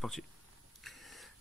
parti.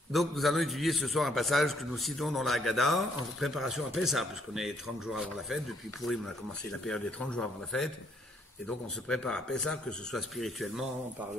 Donc nous allons étudier ce soir un passage que nous citons dans la Haggadah en préparation à Pessah, puisqu'on est 30 jours avant la fête. Depuis Pourim, on a commencé la période des 30 jours avant la fête. Et donc on se prépare à Pessah, que ce soit spirituellement, par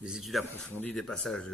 les études approfondies des passages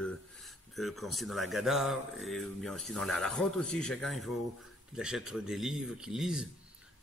qu'on cite dans la Haggadah, et bien aussi dans la Halachot aussi. Chacun, il faut qu'il achète des livres, qu'il lise.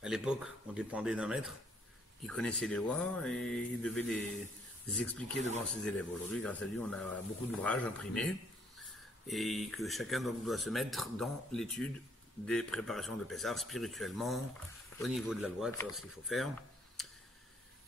À l'époque, on dépendait d'un maître qui connaissait les lois et il devait les expliquer devant ses élèves. Aujourd'hui, grâce à Dieu, on a beaucoup d'ouvrages imprimés et que chacun donc doit se mettre dans l'étude des préparations de Pessah spirituellement, au niveau de la loi, de savoir ce qu'il faut faire.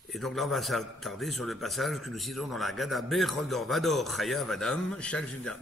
Et donc là, on va s'attarder sur le passage que nous citons dans la Haggadah, Bechol dor vador chayav adam.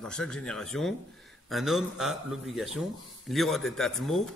Dans chaque génération, un homme a l'obligation, lirot et atmo,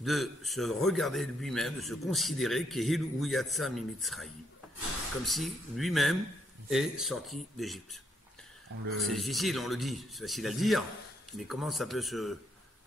de se regarder lui-même, de se considérer kehil ou yatsa mimitzraïm, comme si lui-même est sorti d'Égypte. C'est difficile, on le dit, c'est facile à le dire, mais comment ça peut se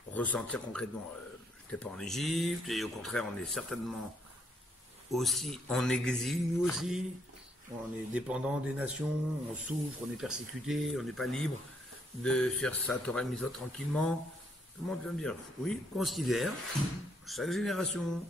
ressentir concrètement? Je n'étais pas en Égypte, et au contraire, on est certainement aussi en exil, nous aussi. On est dépendant des nations, on souffre, on est persécuté, on n'est pas libre de faire sa Torah Mitzvot tranquillement. Comment tu vas me dire? Oui, considère, chaque génération,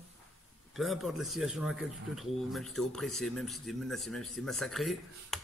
peu importe la situation dans laquelle tu te trouves, même si tu es oppressé, même si tu es menacé, même si tu es massacré,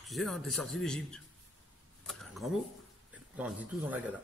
tu sais, tu es sorti d'Égypte. C'est un grand mot. Et pourtant, on le dit tous dans la Haggadah.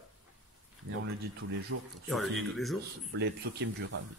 Et on le dit tous les jours. Et on le dit tous les jours. Les psukim du Rabbi.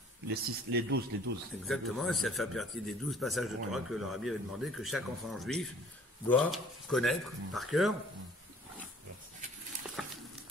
Les 12. Exactement, et ça fait partie des 12 passages de Torah que le Rabbi avait demandé que chaque enfant juif doit connaître par cœur.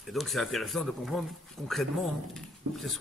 Et donc c'est intéressant de comprendre concrètement qu'est-ce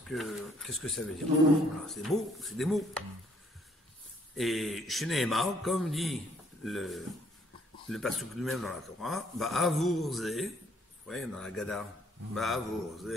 que ça veut dire. Alors, c'est beau, c'est des mots. Et chez Nehemar, comme dit le pasuk lui-même dans la Torah, Ba'avurze, vous voyez, dans la Haggadah, Ba'avurze,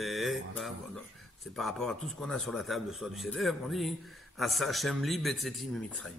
c'est par rapport à tout ce qu'on a sur la table, soit du Seder, on dit Asa Hashem li betzeti mimitzrayim,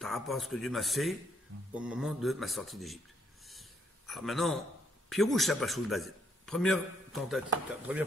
par rapport à ce que Dieu m'a fait au moment de ma sortie d'Égypte. Alors maintenant, Pirouche Shapashul Bazé. Première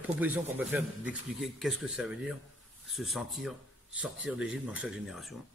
proposition qu'on peut faire d'expliquer qu'est-ce que ça veut dire se sentir sortir d'Égypte dans chaque génération.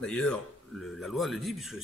D'ailleurs, la loi le dit, puisque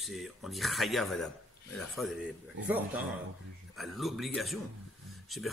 on dit Chayav Adam. La phrase elle est forte, à l'obligation. Et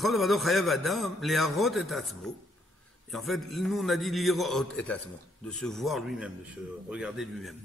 en fait, nous on a dit lirot et atmo, de se voir lui-même, de se regarder lui-même.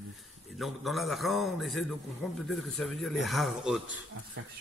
Et donc dans la halakha, on essaie de comprendre peut-être que ça veut dire les harot,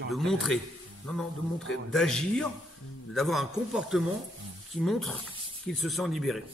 de montrer, de montrer, d'agir, d'avoir un comportement qui montre qu'il se sent libéré.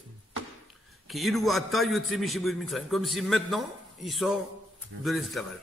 Comme si maintenant il sort de l'esclavage.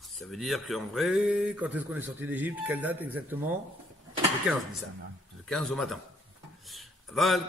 Ça veut dire qu'en vrai, quand est-ce qu'on est sorti d'Égypte? Quelle date exactement? Le 15, dit ça. Le 15 au matin. Alors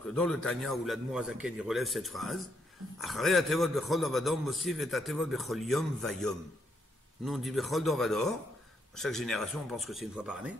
que dans le Tanya, où l'Admour Azaken il relève cette phrase, nous on dit Bechol Dor Vador, chaque génération on pense que c'est une fois par année.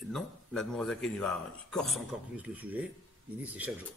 Et non, l'Admour Azaken il corse encore plus le sujet, il dit c'est chaque jour.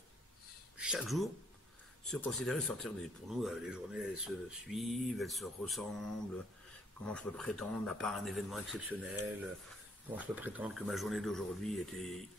Chaque jour, se considérer sortir d'Égypte. Pour nous, les journées, elles se suivent, elles se ressemblent. Comment je peux prétendre, à part un événement exceptionnel, comment je peux prétendre que ma journée d'aujourd'hui était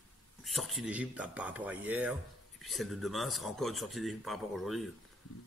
sortie d'Égypte par rapport à hier, et puis celle de demain sera encore une sortie d'Égypte par rapport à aujourd'hui,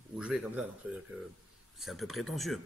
où je vais comme ça. Donc, c'est-à-dire que c'est un peu prétentieux.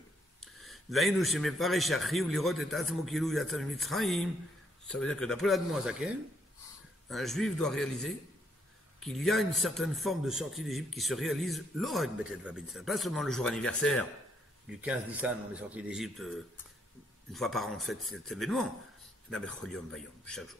Ça veut dire que d'après l'Admour Azaken, un juif doit réaliser qu'il y a une certaine forme de sortie d'Égypte qui se réalise l'Orag Betet Vabinsan. Pas seulement le jour anniversaire du 15 Nissan, on est sorti d'Égypte une fois par an, on fête cet événement. Chaque jour.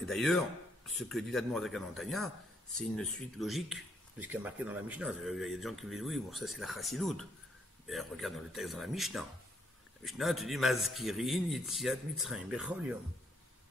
Et d'ailleurs, ce que dit l'Admour Azaken dans Tanya, c'est une suite logique de ce qui est marqué dans la Mishnah. Il y a des gens qui me disent, oui, bon, ça c'est la Chassidoute. Mais regarde dans le texte dans la Mishnah. La Mishnah te dit, Mazkirin Yitziat Mitzrayim Bechol Yom.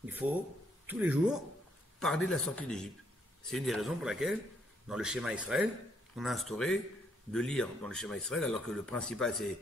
Il faut, tous les jours, parler de la sortie d'Égypte. C'est une des raisons pour laquelle, dans le schéma Israël, on a instauré de lire dans le schéma Israël, alors que le principal, c'est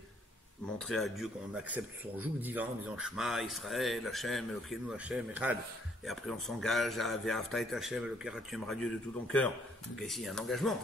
montrer à Dieu qu'on accepte son joug divin en disant Shema Israël, Hashem, Elokeinu, Hashem, Echad. Et après, on s'engage à Ve'afta et Hashem, Elokera, tu aimeras Dieu de tout ton cœur. Donc ici, il y a un engagement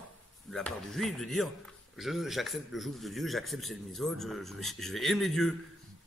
de la part du juif de dire j'accepte le joug de Dieu, j'accepte cette mitzvot, je vais aimer Dieu.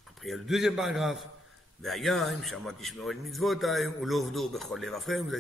Après, il y a le deuxième paragraphe. Vous allez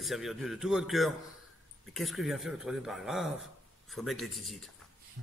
servir Dieu de tout votre cœur. Mais qu'est-ce que vient faire le troisième paragraphe? il faut mettre les tzitzit,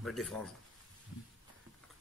mettre les franges.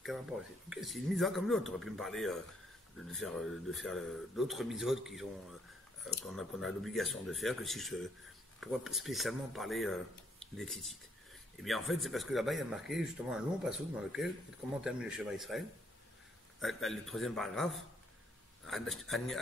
Quel rapport ici? Ok, c'est une mitzvah comme l'autre. On aurait pu me parler de faire d'autres mitzvot qu'on a l'obligation de faire, que si je pourrais spécialement parler des tzitzit. Eh bien, en fait, c'est parce que là-bas, il y a marqué justement un long passage dans lequel, comment termine le Shema Israël, le troisième paragraphe, Ani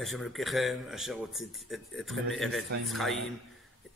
Hashem Elokechem, Asher Hotzeti Etrem Me'eretz Mitzrayim,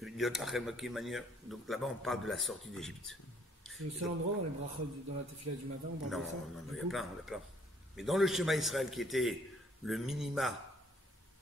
Liot Lachem Elokim Ani. Donc là-bas, on parle de la sortie d'Égypte. C'est le seul endroit dans les brachot, dans la tefila du matin, on parle de ça. Non, il y a plein. Mais dans le Shema Israël, qui était le minima,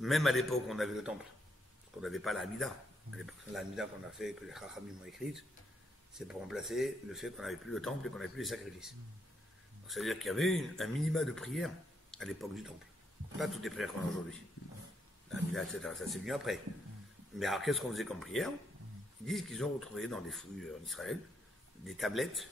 même à l'époque où on avait le temple, parce qu'on n'avait pas la Hamida, à l'époque, la Hamida qu'on a fait, que les Chachamim ont écrite, c'est pour remplacer le fait qu'on n'avait plus le temple et qu'on n'avait plus les sacrifices. Donc, ça veut dire qu'il y avait un minima de prière à l'époque du temple. Pas toutes les prières qu'on a aujourd'hui. La Hamida, etc. Ça, c'est venu après. Mais alors, qu'est-ce qu'on faisait comme prière? Ils disent qu'ils ont retrouvé dans des fouilles en Israël des tablettes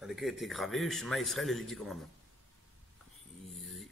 dans lesquelles étaient gravés Shema Israël et les 10 commandements.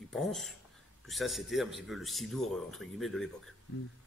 Ils pensent que ça, c'était un petit peu le sidour, entre guillemets, de l'époque.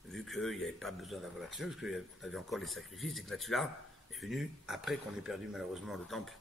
Vu qu'il n'y avait pas besoin d'avoir l'action, parce qu'on avait encore les sacrifices, et que là-dessus-là est venu après qu'on ait perdu malheureusement le temple,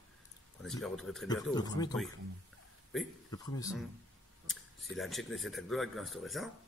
qu'on espère retrouver très bientôt. Le premier temple. Oui. Le premier, ça. C'est la Tchèque Neset Agdola qui a instauré ça.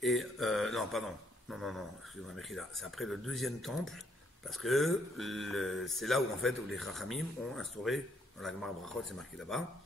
Et, non, pardon. Non, excusez-moi, Mechila. C'est après le deuxième temple, parce que c'est là où, en fait, où les Chachamim ont instauré, dans la Gemara Brachot, c'est marqué là-bas.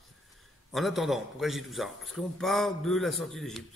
En attendant, pourquoi je dis tout ça? Parce qu'on parle de la sortie d'Égypte.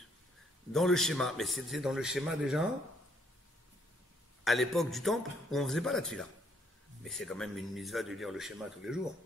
Dans le schéma, mais c'était dans le schéma déjà, à l'époque du temple, où on ne faisait pas la tefila. Mais c'est quand même une mitzvah de lire le schéma tous les jours.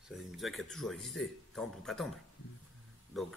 C'est une mitzvah qui a toujours existé, temple ou pas temple. Donc,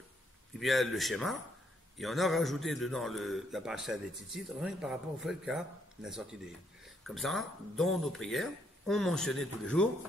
il y a le schéma, et on a rajouté dedans la paracha des tzitzit, rien que par rapport au fait qu'à la sortie d'Égypte. Comme ça, dans nos prières, on mentionnait tous les jours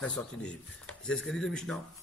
la sortie d'Égypte. C'est ce qu'a dit le Mishnah.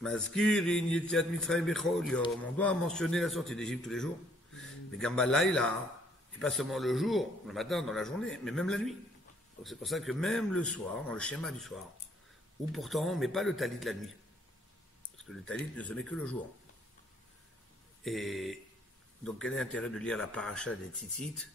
Mazkirin Yetziat Mitzrayim Bechol Yom. On doit mentionner la sortie d'Égypte tous les jours. Mais Gamba Laïla, et pas seulement le jour, le matin, dans la journée, mais même la nuit. Donc c'est pour ça que même le soir, dans le schéma du soir, où pourtant on ne met pas le talit la nuit. Parce que le talit ne se met que le jour. Et donc quel est l'intérêt de lire la paracha des tzitzit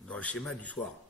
dans le schéma du soir?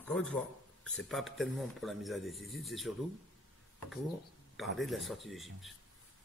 Encore une fois, c'est pas tellement pour la mise à des tzitzit, c'est surtout pour parler de la sortie d'Égypte.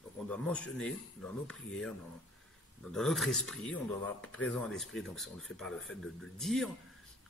Donc on doit mentionner dans nos prières, dans notre esprit, on doit avoir présent à l'esprit, donc on le fait par le fait de le dire,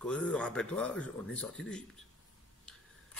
que, rappelle-toi, on est sorti d'Égypte.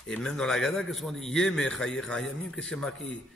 Et même dans la Gada, qu'est-ce qu'on dit? Yemeh chayecha yamim, qu'est-ce qui est marqué?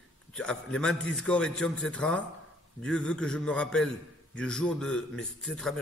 Les mantizkor et tiom tzetra, Dieu veut que je me rappelle du jour de mes tzetra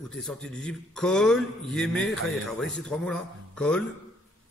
où tu es sorti d'Égypte, kol yemeh chayecha. Vous voyez ces trois mots-là? Kol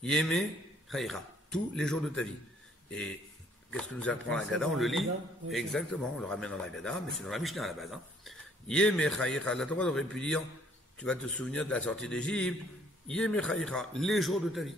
yemeh chayecha. Tous les jours de ta vie. Et qu'est-ce que nous apprend la Gada? On le lit. Exactement, on le ramène dans la Gada, mais c'est dans la Mishnah à la base. Yemeh chayecha. La Torah aurait pu dire, tu vas te souvenir de la sortie d'Égypte. Yemeh chayecha, les jours de ta vie.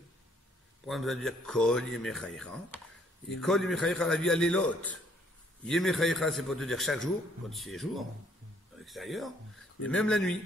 Pourquoi on doit dire kol yemeh chayecha? Et kol yemeh chayecha, la vie à l'élot. Yemeh chayecha, c'est pour te dire chaque jour, quand il fait jour, à l'extérieur, mais même la nuit.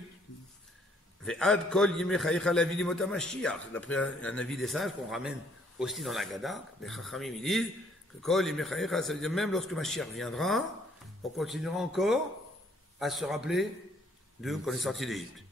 Ve'ad kol yemeh chayecha, la vie d'imota mashiach. C'est d'après un avis des sages qu'on ramène aussi dans la Gada. Les chachamim disent que kol yemeh chayecha, ça veut dire même lorsque Mashiach viendra, on continuera encore à se rappeler de qu'on est sorti d'Égypte.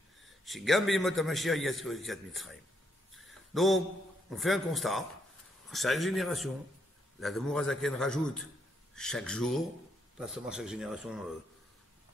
Chez Gam be'imota mashiach, yaskel yetziat Mitzrayim. Donc, on fait un constat. Chaque génération, la Demourazaken rajoute chaque jour, pas seulement chaque génération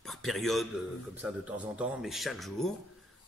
par période, comme ça de temps en temps, mais chaque jour,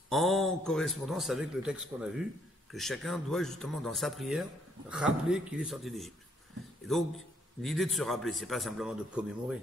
en correspondance avec le texte qu'on a vu, que chacun doit justement dans sa prière rappeler qu'il est sorti d'Égypte. Et donc, l'idée de se rappeler, c'est pas simplement de commémorer.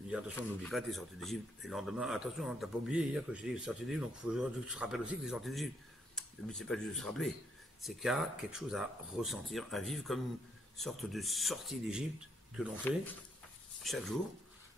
De dire attention, n'oublie pas, tu es sorti d'Égypte. Et le lendemain, attention, t'as pas oublié hier que je suis sorti d'Égypte, donc il faut que tu te rappelles aussi que tu es sorti d'Égypte. Le but, c'est pas juste de se rappeler, c'est qu'il y a quelque chose à ressentir, à vivre comme une sorte de sortie d'Égypte que l'on fait chaque jour.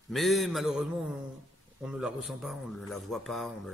Mais malheureusement, on ne la ressent pas, on ne la voit pas, on ne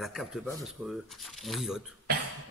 la capte pas parce qu'on vivote.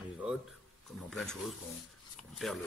On vivote, comme dans plein de choses, on perd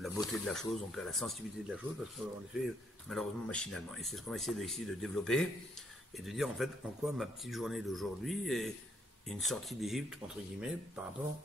la beauté de la chose, on perd la sensibilité de la chose parce qu'on le fait malheureusement machinalement. Et c'est ce qu'on va essayer de développer et de dire en fait en quoi ma petite journée d'aujourd'hui est une sortie d'Égypte, entre guillemets, par rapport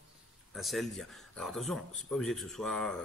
à celle d'hier. Alors attention, c'est pas obligé que ce soit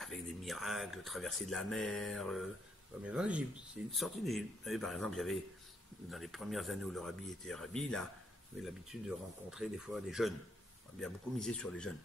avec des miracles, traversée de la mer, comme dans l'Égypte. C'est une sortie d'Égypte. Vous savez, par exemple, il y avait, dans les premières années où le rabbi était rabbi, il avait l'habitude de rencontrer des fois des jeunes. Rabbi a beaucoup misé sur les jeunes.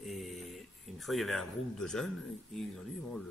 Et une fois, il y avait un groupe de jeunes, ils ont dit, bon,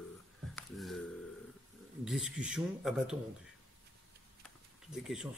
discussion à bâton rompu. Toutes les questions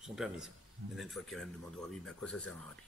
sont permises. Il y en a une fois qui a même demandé au Rabbi, mais à quoi ça sert un Rabbi?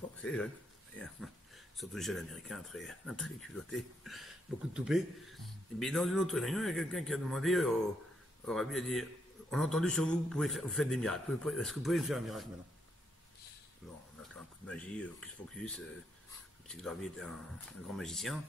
Bon, c'est les jeunes. Surtout les jeunes américains, très culottés, beaucoup de toupets. Mais dans une autre réunion, il y a quelqu'un qui a demandé au Rabbi, il a dit, on a entendu sur vous, vous faites des miracles. Est-ce que vous pouvez faire un miracle maintenant? Bon, on a fait un coup de magie, hocus pocus, parce que le Rabbi était un grand magicien.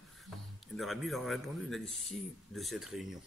Et le Rabbi leur a répondu, il a dit, si de cette réunion,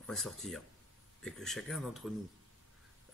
on va sortir, et que chacun d'entre nous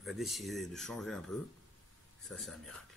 va décider de changer un peu, ça c'est un miracle.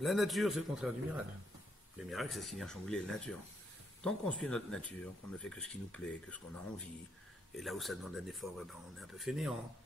La nature, c'est le contraire du miracle. Le miracle, c'est ce qui vient chambouler la nature. Tant qu'on suit notre nature, qu'on ne fait que ce qui nous plaît, que ce qu'on a envie, et là où ça demande un effort, eh ben, on est un peu fainéant.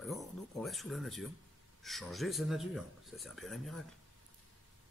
Alors, donc on reste sous la nature. Changer sa nature, ça c'est un peu un miracle.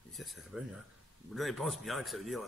Et ça s'appelle un miracle. Là, ils pensent miracle, ça veut dire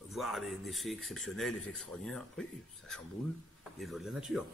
voir des faits exceptionnels, des faits extraordinaires. Oui, ça chamboule les lois de la nature.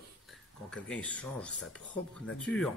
Quand quelqu'un il change sa propre nature,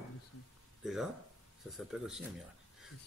déjà, ça s'appelle aussi un miracle.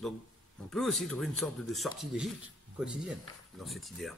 Donc, on peut aussi trouver une sorte de sortie d'Égypte quotidienne dans cette idée-là.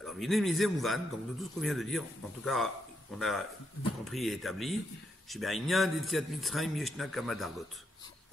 Alors, Vinémisé Mouvan, donc de tout ce qu'on vient de dire, en tout cas, on a compris et établi,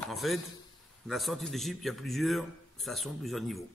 en fait, la sortie d'Égypte, il y a plusieurs façons, plusieurs niveaux.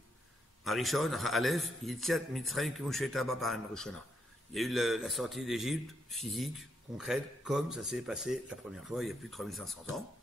Arishon, Aleph, Yitziat Mitzrayim Kimushetaba Parim Rishona. Il y a eu la sortie d'Égypte physique, concrète, comme ça s'est passé la première fois, il y a plus de 3500 ans.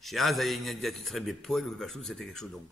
Chez Az, c'était quelque chose donc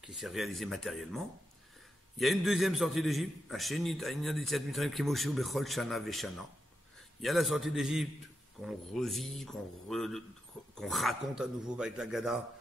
qui s'est réalisé matériellement. Il y a une deuxième sortie d'Égypte. Il y a la sortie d'Égypte qu'on revit, qu'on raconte à nouveau avec la Gada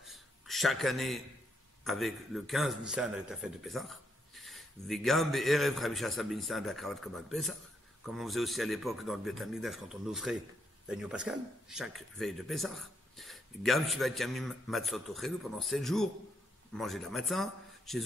chaque année avec le 15 Nissan avec la fête de Pessah. Comme on faisait aussi à l'époque dans le Beth Amikdash quand on offrait l'agneau pascal, chaque veille de Pessah. Pendant 7 jours, manger de la matzah. Ça,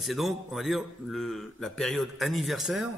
c'est donc, on va dire, la période anniversaire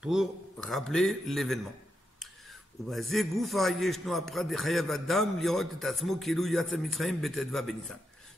pour rappeler l'événement.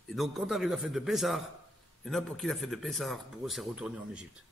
Et donc, quand arrive la fête de Pessah, il y en a pour qui la fête de Pessah, pour eux, c'est retourner en Égypte.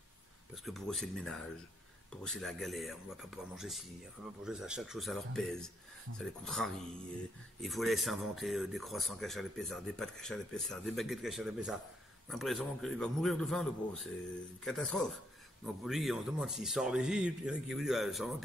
Parce que pour eux, c'est le ménage. Pour eux, c'est la galère. On ne va pas pouvoir manger ci, on ne va pas manger ça. Chaque chose, ça leur pèse. Ça les contrarie. Et il faut laisser inventer des croissants cachés à l'épaisseur, des pâtes cachées à l'épaisseur, des baguettes cachées à l'épaisseur. L'impression qu'il va mourir de faim, le pauvre. C'est une catastrophe. Donc pour lui, on se demande s'il sort d'Égypte. Il y en a qui vous disent,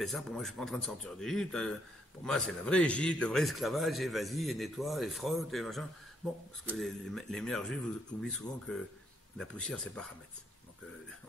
ça, pour moi, je ne suis pas en train de sortir d'Égypte. Pour moi, c'est la vraie Égypte, le vrai esclavage. Et vas-y, et nettoie, et frotte, et machin. Bon, parce que les meilleurs juifs oublient souvent que la poussière, c'est pas Hametz. Donc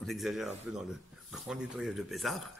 on exagère un peu dans le grand nettoyage de Pessah.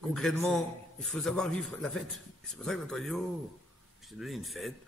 Concrètement, il faut savoir vivre la fête. Et c'est pour ça que notre dit, je t'ai donné une fête.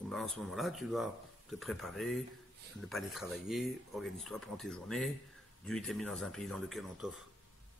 En ce moment-là, tu dois te préparer, ne pas aller travailler, organise-toi, prends tes journées. Dieu t'a mis dans un pays dans lequel on t'offre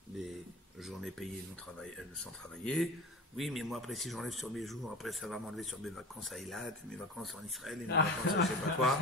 des journées payées sans travailler. Oui, mais moi, après, si j'enlève sur mes jours, après, ça va m'enlever sur mes vacances à Eilat, mes vacances en Israël, et mes vacances à je sais pas quoi.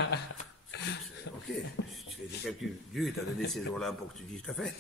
Ok, tu fais des calculs. Dieu t'a donné ces jours-là pour que tu vives ta fête.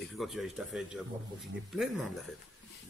Et que quand tu vas vivre ta fête, tu vas pouvoir profiter pleinement de la fête.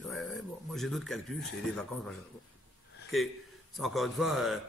Ouais, bon, moi j'ai d'autres calculs, j'ai des vacances. Ok, c'est encore une fois,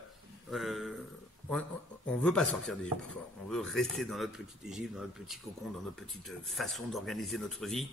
on ne veut pas sortir d'Égypte parfois. On veut rester dans notre petite Égypte, dans notre petit cocon, dans notre petite façon d'organiser notre vie.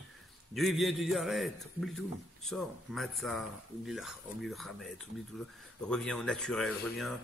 Dieu il vient et te dit arrête, oublie tout, sors, matzah, oublie le chametz, oublie tout ça, reviens au naturel, reviens.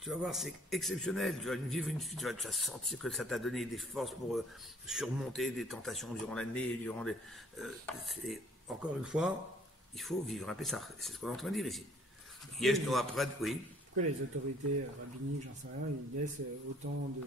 Tu vas voir, c'est exceptionnel. Tu vas vivre tu vas sentir que ça t'a donné des forces pour surmonter des tentations durant l'année, encore une fois, il faut vivre un Pessah. C'est ce qu'on est en train de dire ici. Oui. Pourquoi les autorités rabbiniques, j'en sais rien, ils laissent autant de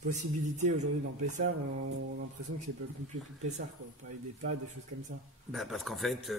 possibilités aujourd'hui dans Pessah, on a l'impression que c'est pas complet tout Pessah, quoi. Pareil, des pas, des choses comme ça. Ben parce qu'en fait,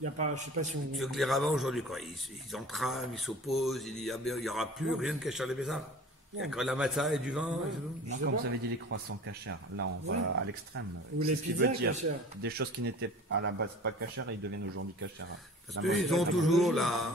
y a pas, je sais pas si on... tu veux que les rabbins aujourd'hui, quoi, ils entravent, ils s'opposent, ils disent il n'y aura plus rien de caché les Pessah. Il y a que la matzah et du vin. Non, comme vous avez dit, les croissants cachers. Là, on va à l'extrême. Ou les pizzas cachères. Des choses qui n'étaient à la base pas cachères et ils deviennent aujourd'hui cachères. Parce qu'ils ont toujours la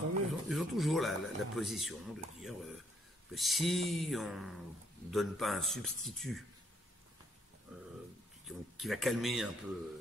position de dire que si on ne donne pas un substitut qui va calmer un peu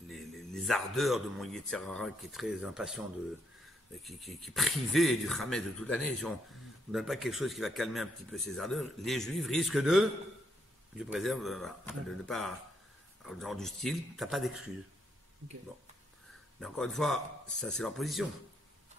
les ardeurs de mon Yetzer Hara qui est très impatient, qui est privé du Hametz de toute l'année. Si on ne donne pas quelque chose qui va calmer un petit peu ses ardeurs, les Juifs risquent Dieu préserve, de ne pas, dans du style, t'as pas d'excuse. Ok. Bon. Mais encore une fois, ça c'est leur position.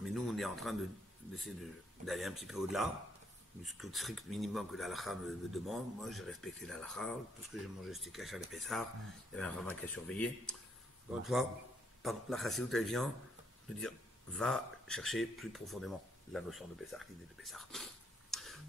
Mais nous, on est en train d'essayer d'aller un petit peu au-delà, jusqu'au strict minimum que l'halakha me demande. Moi, j'ai respecté l'halakha, parce que j'ai mangé c'était caché à la Pessah, il y avait un rabbin qui a surveillé. Encore une fois, la chassidoute, elle vient de dire, va chercher plus profondément la notion de Pessah, l'idée de Pessah.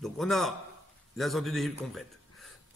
Donc on a la sortie d'Égypte complète.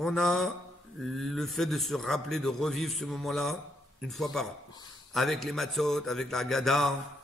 On a le fait de se rappeler, de revivre ce moment-là une fois par an. Avec les matzot, avec la Gada,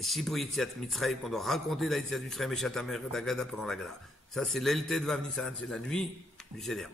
si pour Yitziat Mitzrayim, qu'on doit raconter la Yitziat Mitzrayim et Shatamer et la Gada pendant la Gada. Ça, c'est l'Eltet Vav Nissan, c'est la nuit du Seder.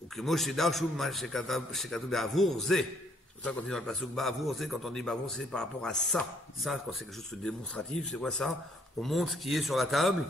Ou que Moshe Darshum, Shekatu Be'avour Zé. C'est pour ça qu'on dit dans le passage Ba'avour Zé, quand on dit Ba'avour, c'est par rapport à ça. Ça, quand c'est quelque chose de démonstratif, c'est quoi ça? On montre ce qui est sur la table.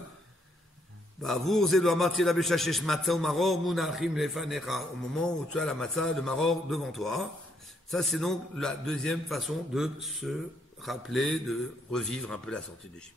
Ba'avour Zé doit martir la Beshachesh Matzah ou Maror, Munachim Lefanecha. Au moment où tu as la Matzah de Maror devant toi. Ça, c'est donc la deuxième façon de se rappeler, de revivre un peu la sortie d'Égypte.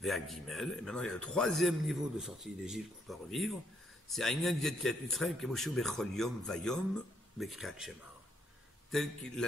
Vers Gimel, et maintenant il y a le troisième niveau de sortie d'Égypte qu'on doit revivre, c'est Aïnyan Yetziat Mitzrayim Kemoshu Bechol Yom Vayom Bekriyat Shema.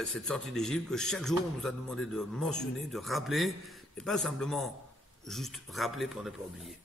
Cette sortie d'Égypte que chaque jour on nous a demandé de mentionner, de rappeler, et pas simplement juste rappeler pour ne pas oublier,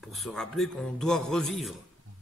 pour se rappeler qu'on doit revivre.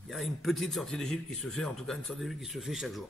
Il y a une petite sortie d'Égypte qui se fait, en tout cas une sortie d'Égypte qui se fait chaque jour.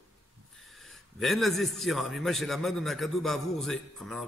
Maintenant,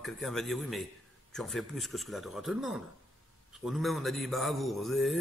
quelqu'un va dire, oui, mais tu en fais plus que ce que la Torah te demande. Parce que nous-mêmes, on a dit,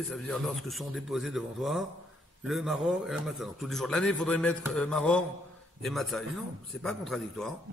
ça veut dire lorsque sont déposés devant toi le maror et la matzah. Donc, tous les jours de l'année, il faudrait mettre maror et matzah. Et non, c'est pas contradictoire.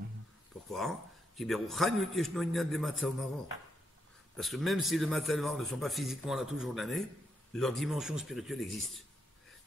Pourquoi? Parce que même si le matzah et le maror ne sont pas physiquement là tout le jour de l'année, leur dimension spirituelle existe.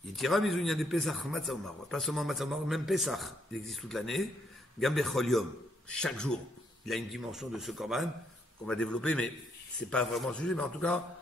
Il tira Mizounia des Pesach Matzah Maror. Pas seulement Matzah Maror, même Pesach, il existe toute l'année. Gambe Cholium, chaque jour, il y a une dimension de ce korban qu'on va développer, mais c'est pas vraiment le sujet. Mais en tout cas,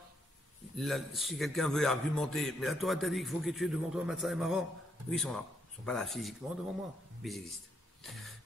si quelqu'un veut argumenter, mais la Torah t'a dit qu'il faut que tu aies devant toi Matzah et Maror, oui, ils sont là. Ils ne sont pas là physiquement devant moi, mais ils existent.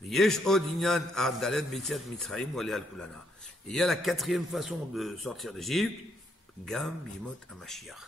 Yesh od inyan adalet mitziat mitzrayim wale al kulana. Il y a la quatrième façon de sortir d'Égypte, Gam Bimot Hamashiach.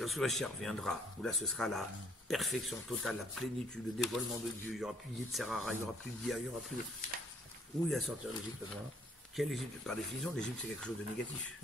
Lorsque le Mashiach viendra, où là ce sera la perfection totale, la plénitude, le dévoilement de Dieu, il n'y aura plus de Yetzer Hara, il n'y aura plus de dia, il n'y aura plus de... Où il y a sortir d'Égypte à ce moment-là? Quelle Égypte? Par définition, l'Égypte c'est quelque chose de négatif.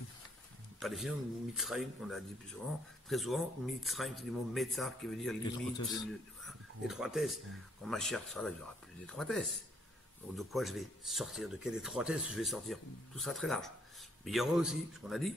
Par définition, Mitzrayim, on l'a dit plus souvent, très souvent, Mitzrayim c'est du mot Metzar qui veut dire limite, étroitesse. Quand Mashiach sera là, il n'y aura plus d'étroitesse. Donc de quoi je vais sortir? De quelle étroitesse je vais sortir? Tout sera très large. Mais il y aura aussi, ce qu'on a dit,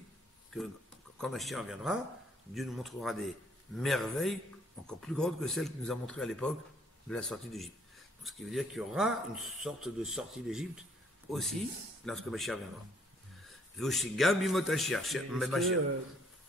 que quand Mashiach viendra, Dieu nous montrera des merveilles encore plus grandes que celles qu'il nous a montrées à l'époque de la sortie d'Égypte. Ce qui veut dire qu'il y aura une sorte de sortie d'Égypte aussi lorsque Mashiach viendra.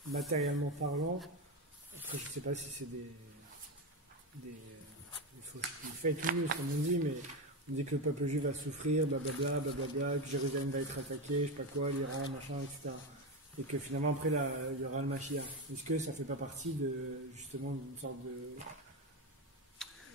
Matériellement parlant, après je ne sais pas si c'est des fake news comme on dit, mais on dit que le peuple juif va souffrir, blablabla, blablabla, que Jérusalem va être attaqué, je sais pas quoi, l'Iran, machin, etc. Et que finalement, après, il y aura le Mashiach. Est-ce que ça ne fait pas partie de, justement, d'une sorte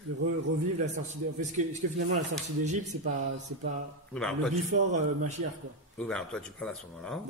de revivre la sortie d'Égypte? Est-ce que finalement, la sortie d'Égypte, c'est pas oui, ben, le before Mashiach, quoi? Oui, ben, toi, tu parles à ce moment-là.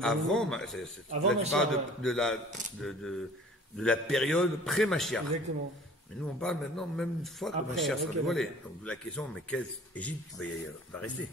Avant tu parles de la période pré-Mashiach. Exactement. Mais nous, on parle maintenant, même une fois que Mashiach sera dévoilé. Donc, la question, mais quelle Égypte va rester?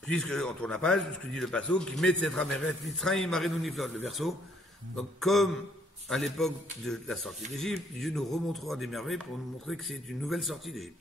Puisque, on tourne la page, ce que dit le passo, qui met cette rameret, Mitzrayim, Arenu Niflot, le verso. Donc, comme à l'époque de la sortie d'Égypte, Dieu nous remontrera des merveilles pour nous montrer que c'est une nouvelle sortie d'Égypte.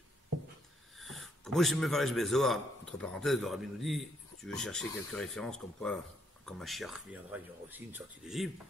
Comme je me farais Bezoar, entre parenthèses, le rabbi nous dit, tu veux chercher quelques références comme quoi, quand Mashiach viendra, il y aura aussi une sortie d'Égypte,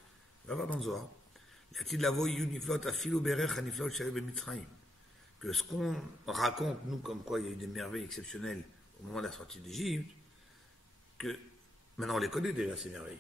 va voir dans le Zohar. Y-a-t-il la voix Yuniflot, Afilo Berech, Haniflot, Shaleb et Mitzrayim? Que ce qu'on raconte, nous, comme quoi il y a eu des merveilles exceptionnelles au moment de la sortie d'Égypte, que maintenant on les connaît déjà ces merveilles.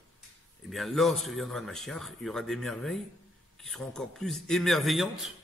Eh bien, lorsque viendra le Mashiach, il y aura des merveilles qui seront encore plus émerveillantes.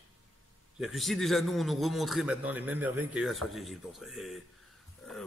C'est-à-dire que si déjà nous on nous remontrait maintenant les mêmes merveilles qu'il y a eu à la sortie d'Égypte, on serait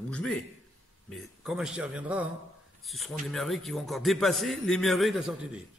bouche bée. Mais quand Mashiach viendra, ce seront des merveilles qui vont encore dépasser les merveilles de la sortie d'Égypte.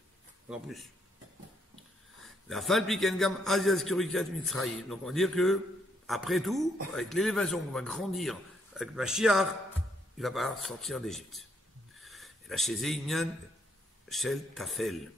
En plus. La Falpikengam Asias Kurikat Mitzrayim. Donc on va dire que Après tout, avec l'élévation qu'on va grandir, avec Mashiach, il va pas sortir d'Égypte. Et là, chez Zéinian, Shel Tafel.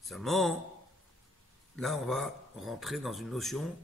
Seulement, là, on va rentrer dans une notion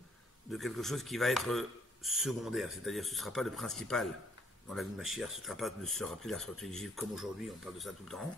de quelque chose qui va être secondaire, c'est-à-dire ce ne sera pas le principal dans la vie de Mashiach, ce ne sera pas de se rappeler la sortie d'Égypte comme aujourd'hui, on parle de ça tout le temps,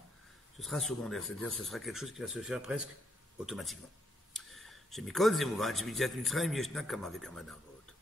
ce sera secondaire, c'est-à-dire ce sera quelque chose qui va se faire presque automatiquement.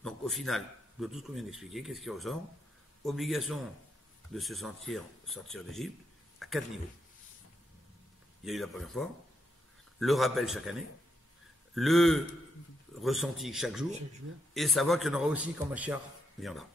Donc au final, de tout ce qu'on vient d'expliquer, qu'est-ce qui ressort? Obligation de se sortir d'Égypte à 4 niveaux. Il y a eu la première fois, le rappel chaque année, le ressenti chaque jour, et savoir qu'il y en aura aussi quand Mashiach viendra.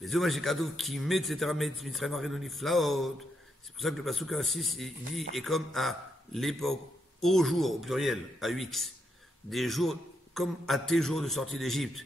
Les hommes qui mettent, etc., c'est pour ça que le Passouk 6, il dit, et comme à l'époque, au jour, au pluriel, à UX, des jours, comme à tes jours de sortie d'Égypte,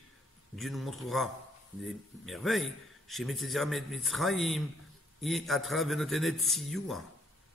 Dieu nous montrera des merveilles, chez Mitzrayim,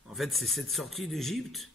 en fait, c'est cette sortie d'Égypte,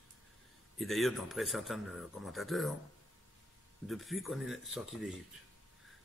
et d'ailleurs, d'après certains commentateurs, depuis qu'on est sorti d'Égypte.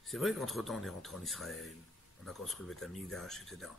C'est vrai qu'entre-temps, on est rentré en Israël, on a construit le Beth Amikdash, etc.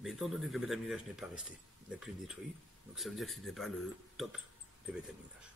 Mais étant donné que le Beth Amikdash n'est pas resté, il n'a plus détruit, donc ça veut dire que ce n'était pas le top des Beth Amikdash.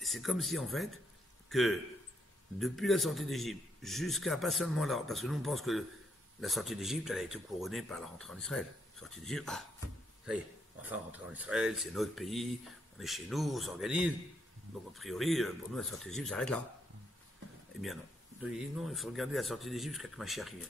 Et c'est comme si, en fait, que depuis la sortie d'Égypte, jusqu'à pas seulement là, parce que nous on pense que la sortie d'Égypte, elle a été couronnée par la rentrée en Israël. La sortie d'Égypte, ça y est, enfin rentrer en Israël, c'est notre pays, on est chez nous, on s'organise. Donc a priori, pour nous, la sortie d'Égypte s'arrête là. Eh bien non. Donc, il faut regarder la sortie d'Égypte jusqu'à que Mashiach vienne.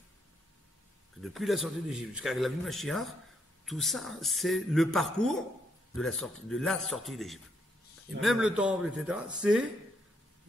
Depuis la sortie d'Égypte jusqu'à la vie de Mashiach, tout ça, c'est le parcours de la sortie d'Égypte. Et même le temple, etc., c'est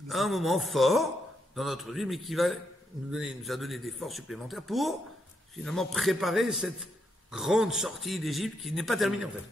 un moment fort dans notre vie, mais qui va nous a donné des forces supplémentaires pour finalement préparer cette grande sortie d'Égypte qui n'est pas terminée en fait.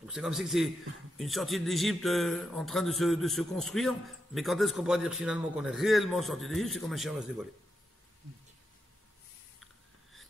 Donc c'est comme si c'est une sortie d'Égypte en train de se construire, mais quand est-ce qu'on pourra dire finalement qu'on est réellement sorti d'Égypte? C'est quand Mashiach va se dévoiler.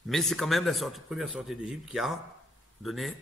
Mais c'est quand même la première sortie d'Égypte qui a donné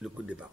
le coup de départ.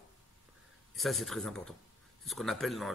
Et ça c'est très important. C'est ce qu'on appelle dans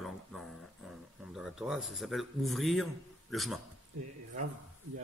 la Torah, ça s'appelle ouvrir le chemin. Et Rav, il y a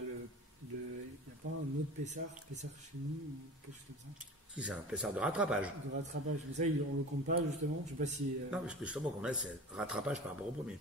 pas un autre Pessah chez nous ou quelque chose comme ça? Si, c'est un Pessah de rattrapage. De rattrapage, mais ça, on ne le compte pas justement. Je sais pas si. Non, mais justement, qu'on a, c'est rattrapage par rapport au premier.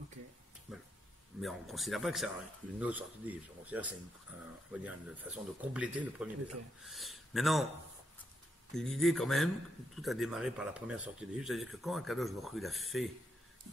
Ok. Voilà. Mais on ne considère pas que c'est une autre sortie d'Égypte. On considère que c'est on va dire une façon de compléter le premier Pessah. Maintenant, l'idée quand même, tout a démarré par la première sortie d'Égypte, c'est-à-dire que quand Akadosh Baruch Hu a fait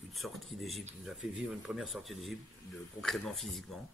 une sortie d'Égypte, il nous a fait vivre une première sortie d'Égypte, concrètement, physiquement,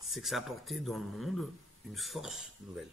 c'est que ça a apporté dans le monde une force nouvelle,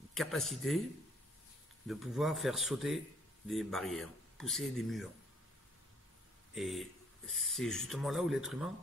une capacité de pouvoir faire sauter des barrières, pousser des murs. Et c'est justement là où l'être humain,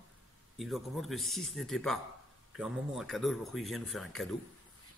il doit comprendre que si ce n'était pas qu'à un moment, Akadosh Baruch Hu vient nous faire un cadeau,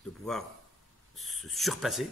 de pouvoir se surpasser,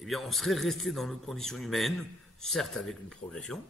eh bien, on serait resté dans nos conditions humaines, certes avec une progression,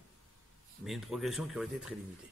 mais une progression qui aurait été très limitée.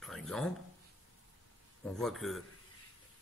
Par exemple, on voit que,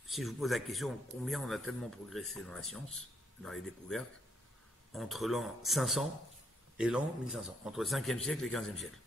si je vous pose la question, combien on a tellement progressé dans la science, dans les découvertes, entre l'an 500 et l'an 1500, entre le 5e siècle et le 15e siècle.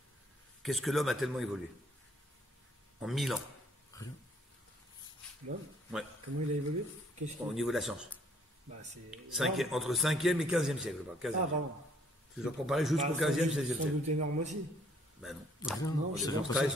Qu'est-ce que l'homme a tellement évolué? En 1000 ans. Rien. L'homme? Ouais. Comment il a évolué? Au niveau de la science. Bah, entre 5e et 15e siècle, je parle. 15e. Ah, pardon. Je dois comparer jusqu'au 15e, 16e siècle. Sans doute énorme aussi. Ben non. Non, les constats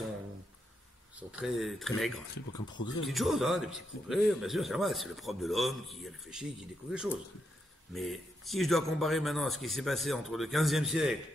sont très, très maigres. C'est aucun progrès. Des petites choses, des petits progrès, bien sûr, c'est normal, c'est le propre de l'homme qui réfléchit, qui découvre les choses. Mais si je dois comparer maintenant à ce qui s'est passé entre le 15e siècle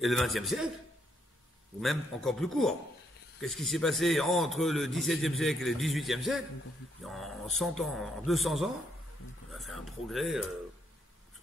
et le 20e siècle, ou même encore plus court, qu'est-ce qui s'est passé entre le 17e siècle et le 18e siècle, en 100 ans, en 200 ans, on a fait un progrès,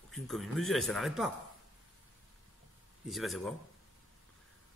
aucune commune mesure, et ça n'arrête pas. Il s'est passé quoi?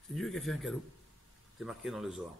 C'est Dieu qui a fait un cadeau. C'est marqué dans le Zohar.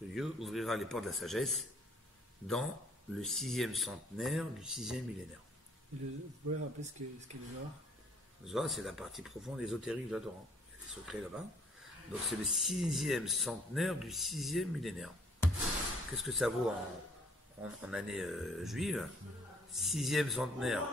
Que Dieu ouvrira les portes de la sagesse dans le 6e centenaire du 6e millénaire. Vous pouvez rappeler ce qu'est le Zohar? Le Zohar, c'est la partie profonde ésotérique de la Torah. Il y a des secrets là-bas. Donc c'est le 6e centenaire du 6e millénaire. Qu'est-ce que ça vaut en année juive? 6e centenaire.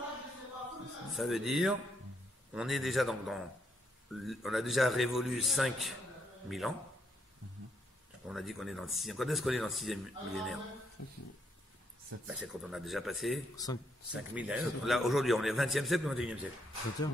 Ça veut dire, on est déjà on a déjà révolu 5000 ans. On a dit qu'on est dans le 6e. Quand est-ce qu'on est dans le 6e millénaire? Ben, c'est quand on a déjà passé 5 millénaires. Là, aujourd'hui, on est au 20e siècle ou au 21e siècle? 21.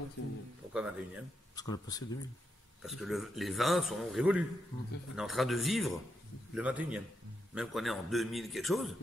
Pourquoi 21e? Parce qu'on a passé 2000. Parce que les 20 sont révolus. On est en train de vivre le 21e. Même qu'on est en 2000 quelque chose,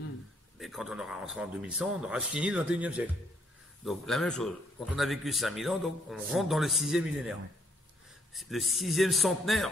mais quand on sera en 2100, on aura fini le 21e siècle. Donc la même chose. Quand on a vécu 5000 ans, donc on rentre dans le 6e millénaire. Le 6e centenaire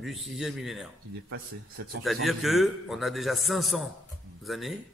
du 6e millénaire. Il est passé. C'est-à-dire qu'on a déjà 500 années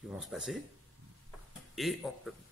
qui vont se passer. Et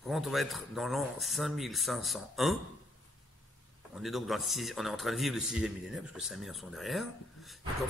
quand on va être dans l'an 5501, on est donc on est en train de vivre le 6e millénaire, parce que 5000 ans sont derrière. Et quand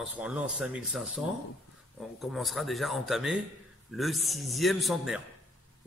on sera en l'an 5500, on commencera déjà à entamer le 6e centenaire.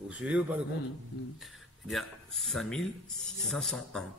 Vous suivez ou pas le compte? Eh bien, 5501.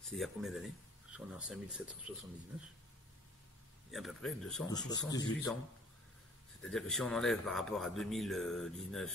C'est il y a combien d'années? Parce qu'on est en 5779. Il y a à peu près 278 ans. C'est-à-dire que si on enlève par rapport à 2019,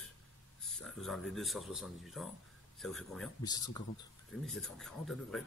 vous enlevez 278 ans, ça vous fait combien? 1740. 1740 à peu près.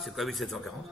C'est quoi 1740?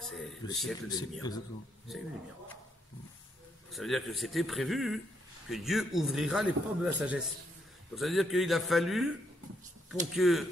C'est le siècle des Lumières. Exactement. C'est les Lumières. Ça veut dire que c'était prévu que Dieu ouvrira les portes de la sagesse. Donc ça veut dire qu'il a fallu, pour que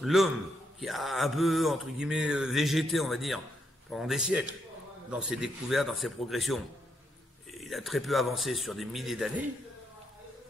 l'homme, qui a un peu, entre guillemets, végété, on va dire, pendant des siècles, dans ses découvertes, dans ses progressions, il a très peu avancé sur des milliers d'années,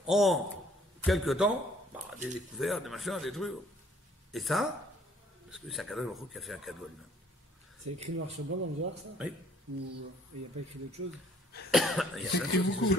en quelque temps, des découvertes, des machins, des trucs. Et ça, parce que c'est un cadeau qui a fait un cadeau lui-même. C'est écrit noir sur blanc dans le Zohar, ça? Oui. Ou il n'y a pas écrit d'autre chose? Il y a plein de beaucoup.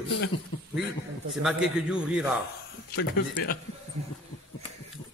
Oui, c'est marqué que Dieu ouvrira. Il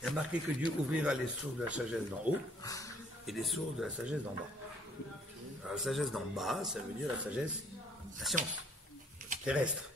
y a marqué que Dieu ouvrira les sources de la sagesse d'en haut et les sources de la sagesse d'en bas. Alors, la sagesse d'en bas, ça veut dire la sagesse, la science, terrestre,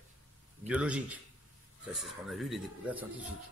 biologique. Ça, c'est ce qu'on a vu, les découvertes scientifiques.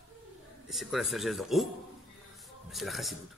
Et c'est quoi la sagesse d'en haut? C'est la chassidoute.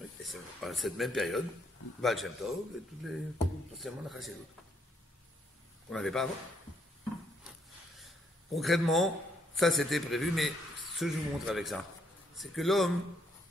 Et c'est à cette même période, Baal Shem Tov et toutes les enseignements de la chassidoute. On n'avait pas avant. Concrètement, ça c'était prévu, mais ce que je vous montre avec ça, c'est que l'homme,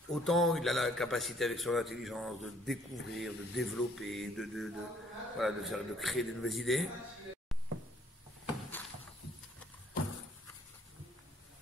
autant il a la capacité avec son intelligence de découvrir, de développer, de créer des nouvelles idées.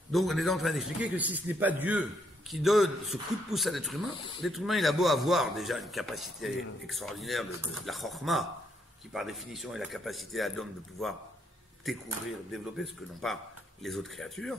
Donc on est en train d'expliquer que si ce n'est pas Dieu qui donne ce coup de pouce à l'être humain il a beau avoir déjà une capacité extraordinaire de la chorma, qui par définition est la capacité à l'homme de pouvoir découvrir, développer ce que n'ont pas les autres créatures,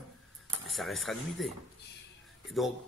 mais ça restera limité. Et donc,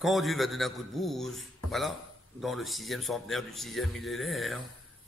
quand Dieu va donner un coup de pouce, voilà, dans le 6e centenaire du 6e millénaire,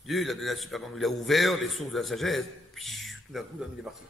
Dieu il a donné la super il a ouvert les sources de la sagesse, puis tout d'un coup l'homme il est parti.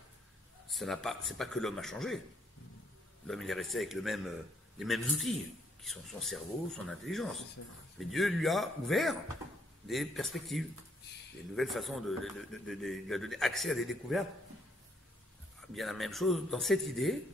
C'est pas que l'homme a changé. L'homme il est resté avec les mêmes outils, qui sont son cerveau, son intelligence. Mais Dieu lui a ouvert des perspectives, des nouvelles façons il lui a donné accès à des découvertes. Bien la même chose dans cette idée.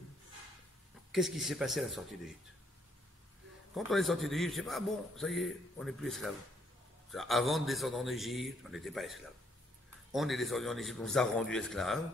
Qu'est-ce qui s'est passé à la sortie d'Égypte? Quand on est sorti d'Égypte, c'est pas bon, ça y est, on n'est plus esclave. Avant de descendre en Égypte, on n'était pas esclave. On est descendu en Égypte, on nous a rendus esclaves.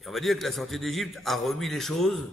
Et on va dire que la sortie d'Égypte a remis les choses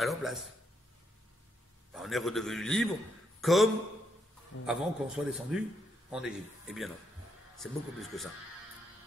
à leur place. On est redevenu libre comme avant qu'on soit descendu en Égypte. Eh bien non, c'est beaucoup plus que ça.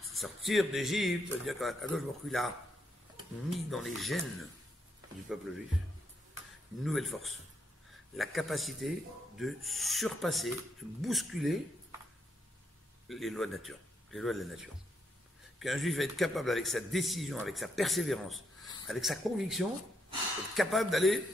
Sortir d'Égypte, ça veut dire qu'Akadosh Baruch Hu a mis dans les gènes du peuple juif une nouvelle force, la capacité de surpasser, de bousculer les lois de nature, les lois de la nature. Qu'un juif va être capable, avec sa décision, avec sa persévérance, avec sa conviction, être capable d'aller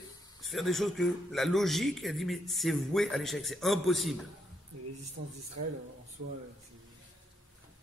faire des choses que la logique a dit mais c'est voué à l'échec, c'est impossible. La résistance d'Israël en soi,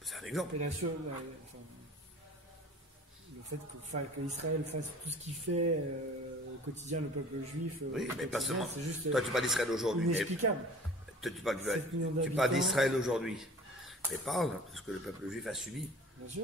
c'est un exemple. Et le fait qu'Israël fasse tout ce qu'il fait au quotidien, le peuple juif. Oui, mais pas seulement. Juste, toi, tu parles d'Israël aujourd'hui. Inexplicable. Toi, tu parles d'Israël aujourd'hui. Mais parle de ce que le peuple juif a subi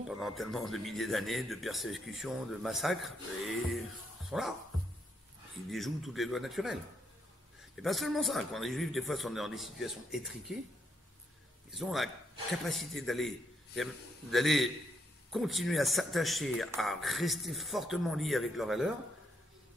pendant tellement de milliers d'années de persécutions, de massacres, et ils sont là. Ils déjouent toutes les lois naturelles. Mais pas seulement ça. Quand les juifs, des fois, sont dans des situations étriquées, ils ont la capacité d'aller continuer à s'attacher, à rester fortement liés avec leurs valeurs,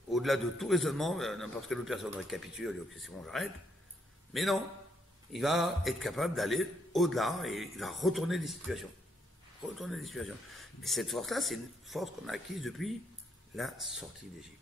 au-delà de tout raisonnement. N'importe quelle autre personne récapitule, elle dit ok, c'est bon, j'arrête. Mais non, il va être capable d'aller au-delà et il va retourner des situations. retourner des situations. Mais cette force-là, c'est une force qu'on a acquise depuis la sortie d'Égypte.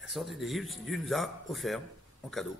La sortie d'Égypte, c'est Dieu nous a offert en cadeau.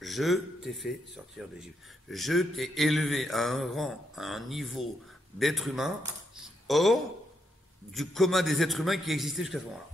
Je t'ai fait sortir d'Égypte. Je t'ai élevé à un rang, à un niveau d'être humain, hors du commun des êtres humains qui existaient jusqu'à ce moment-là.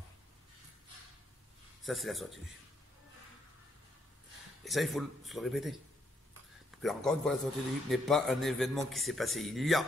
Ça, c'est la sortie d'Égypte. Et ça, il faut se le répéter. Parce que, encore une fois, la sortie d'Égypte n'est pas un événement qui s'est passé il y a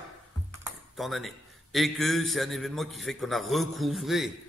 tant d'années. Et que c'est un événement qui fait qu'on a recouvré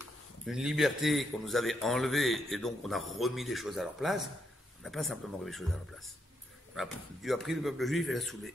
une liberté qu'on nous avait enlevée et donc on a remis les choses à leur place. On n'a pas simplement remis les choses à leur place. Dieu a pris le peuple juif et l'a soulevé.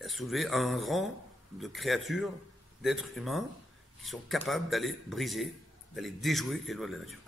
Il a soulevé à un rang de créatures, d'êtres humains qui sont capables d'aller briser, d'aller déjouer les lois de la nature.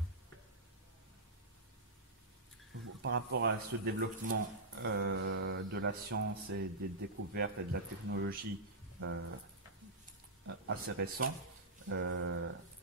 Par rapport à ce développement de la science et des découvertes et de la technologie assez récent,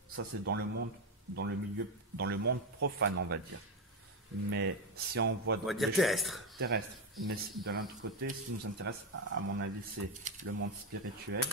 ça c'est dans le monde, dans le monde profane, on va dire. Mais si on voit... On va dire terrestre. Terrestre. Mais de l'autre côté, ce qui nous intéresse, à mon avis, c'est le monde spirituel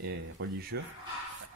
et religieux.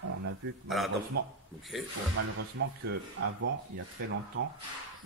On a vu malheureusement, qu'avant, il y a très longtemps,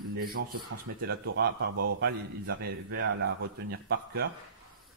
les gens se transmettaient la Torah par voie orale, ils arrivaient à la retenir par cœur,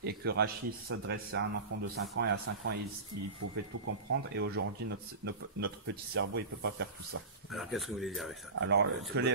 et que Rashi s'adressait à un enfant de 5 ans, et à 5 ans, il pouvait tout comprendre, et aujourd'hui, notre petit cerveau, il ne peut pas faire tout ça. Alors, qu'est-ce que vous voulez dire avec ça? Alors,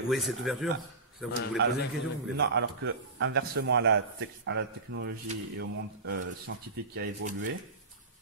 Oui, cette ouverture? Vous voulez poser une question? Non, alors que, inversement à la technologie et au monde scientifique qui a évolué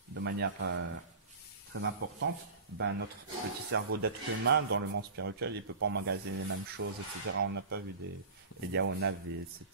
de manière très importante, notre petit cerveau d'être humain dans le monde spirituel, il ne peut pas emmagasiner les mêmes choses, etc. On n'a pas vu des Yahonavi, etc.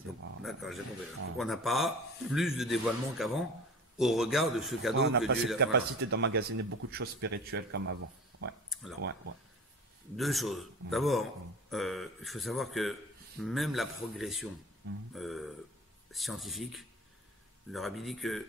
D'accord, j'ai compris. On n'a pas plus de dévoilement qu'avant au regard de ce cadeau. On n'a pas cette capacité d'emmagasiner beaucoup de choses spirituelles comme avant. Deux choses. D'abord, il faut savoir que même la progression scientifique leur a dit que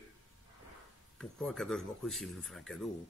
pourquoi Kadosh Baruch Hu, s'il veut nous faire un cadeau,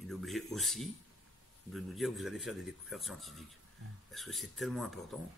il est obligé aussi de nous dire que vous allez faire des découvertes scientifiques. Parce que c'est tellement important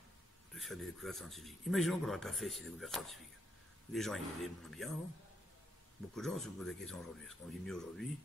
de faire des découvertes scientifiques. Imaginons qu'on n'aurait pas fait ces découvertes scientifiques. Les gens, ils vivaient moins bien avant. Beaucoup de gens se posent la question aujourd'hui. Est-ce qu'on vit mieux aujourd'hui?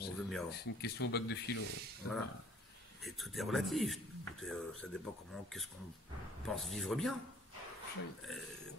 On veut mieux avant. C'est une question au bac de philo. Voilà. Et tout est relatif. Ça dépend qu'est-ce qu'on pense vivre bien.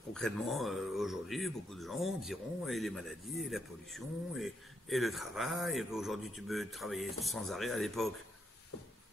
Concrètement, aujourd'hui, beaucoup de gens diront et les maladies, et la pollution, et le travail, et qu'aujourd'hui tu peux travailler sans arrêt. À l'époque,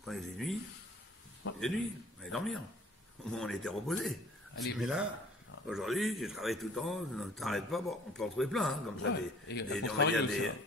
quand il faisait nuit, on allait dormir. On était reposé. Mais là, aujourd'hui, tu travailles tout le temps, ne t'arrêtes pas. Bon, on peut en trouver plein, comme ça.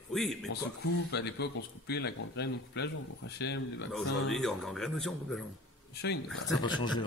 Oui, mais on se coupe, à l'époque, on se coupait la gangrène, on coupe la jambe. Pour Hachem, les vaccins. Aujourd'hui, en gangrène aussi, on coupe la jambe. Ça n'a pas changé.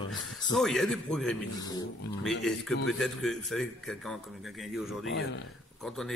Non, il y a des progrès médicaux. Mais est-ce que peut-être que, vous savez, comme quelqu'un dit aujourd'hui, quand on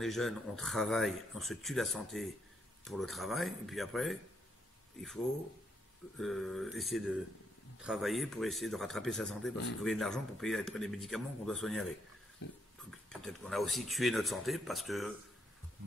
est jeune, on travaille, on se tue la santé pour le travail, et puis après, il faut essayer de travailler pour essayer de rattraper sa santé, parce qu'il faut gagner de l'argent pour payer après les médicaments qu'on doit soigner avec. Donc, peut-être qu'on a aussi tué notre santé parce que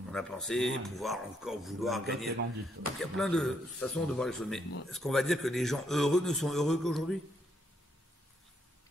on a pensé pouvoir encore vouloir gagner. Donc il y a plein de façons de voir les choses. Mais est-ce qu'on va dire que les gens heureux ne sont heureux qu'aujourd'hui?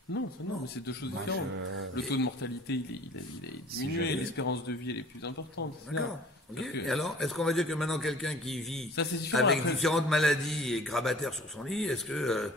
Non, mais c'est deux choses différentes. Le taux de mortalité, il a diminué, l'espérance de vie, elle est plus importante. D'accord. Okay. Et alors, est-ce qu'on va dire que maintenant quelqu'un qui vit avec différentes maladies et grabataire sur son lit, est-ce que...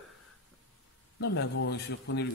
Non, mais avant, je reprenais le...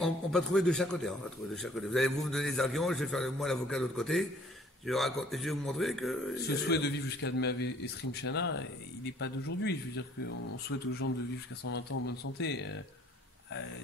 On va trouver de chaque côté. Vous allez vous me donner des arguments, je vais faire moi l'avocat de l'autre côté. Je vais vous montrer que... Ce souhait de vivre jusqu'à Dmeav et Srim Shana, il n'est pas d'aujourd'hui. Je veux dire qu'on souhaite aux gens de vivre jusqu'à 120 ans en bonne santé.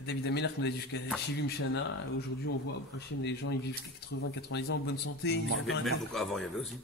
David Ameller, comme on a dit, jusqu'à Shivim Shana. Aujourd'hui, on voit au prochain, les gens ils vivent jusqu'à 80, 90 ans en bonne santé. Même beaucoup avant, il y avait aussi.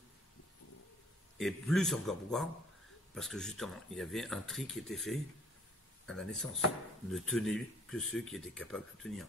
Et plus encore, pourquoi? Parce que justement, il y avait un tri qui était fait à la naissance. Ne tenaient que ceux qui étaient capables de tenir.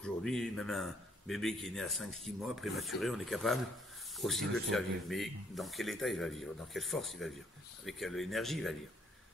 Aujourd'hui, même un bébé qui est né à 5-6 mois, prématuré, on est capable aussi de le faire vivre. Mais dans quel état il va vivre? Dans quelle force il va vivre? Avec quelle énergie il va vivre?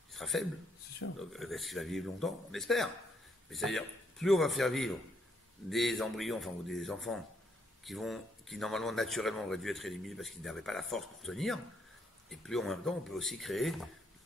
Il sera faible. C'est sûr. Donc, est-ce qu'il va vivre longtemps? On espère. Mais c'est-à-dire, plus on va faire vivre des embryons, ou des enfants qui normalement, naturellement, auraient dû être éliminés parce qu'ils n'avaient pas la force pour tenir, et plus en même temps, on peut aussi créer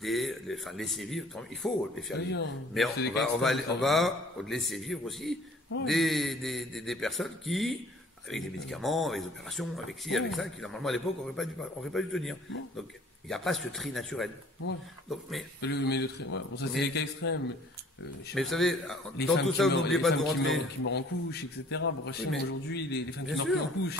laisser vivre. Il faut les faire vivre. Mais on va laisser vivre aussi des personnes qui, avec des médicaments, avec des opérations, avec ci, avec ça, qui normalement à l'époque, on n'aurait pas dû tenir. Donc, il n'y a pas ce tri naturel. Ouais. Donc, mais Le trait, ouais. Bon, ça, c'est des cas extrêmes. vous savez, Les dans femmes tout ça, vous n'oubliez pas de qui rentrer. meurent, qui meurent en couche, etc. Bon, Oui, mais- aujourd'hui, les femmes qui Bien meurent sûr. plus en couche,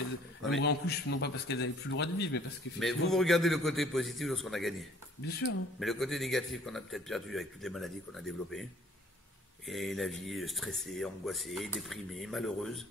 elles mais- mourent en couche, non pas parce qu'elles n'avaient plus le droit de vivre, mais parce que. Mais vous regardez le côté positif de ce qu'on a gagné. Bien sûr. Hein. Mais le côté négatif qu'on a peut-être perdu avec toutes les maladies qu'on a développées, et la vie stressée, angoissée, déprimée, malheureuse,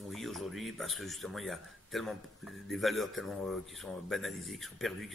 on vit aujourd'hui parce que justement il y a tellement des valeurs tellement qui sont banalisées, qui sont perdues,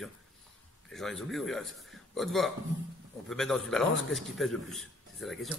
les gens les oublient. Regarde ça. On va voir. On peut mettre dans une balance, qu'est-ce qui pèse le plus? C'est ça la question.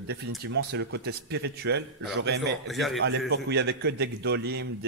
Définitivement, c'est le côté spirituel. Alors, J'aurais aimé attention, vivre j'arrive, à l'époque je- où il y avait que des gdolim,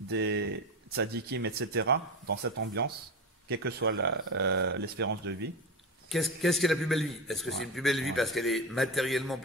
des tzadikim, etc. dans cette ambiance, quelle que soit l'espérance de vie. Qu'est-ce qui est la plus belle vie? Est-ce que c'est une plus belle vie parce qu'elle est matériellement,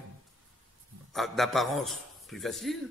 d'apparence, plus facile?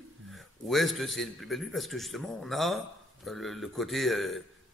Ou est-ce que c'est une plus belle vie parce que justement on a le côté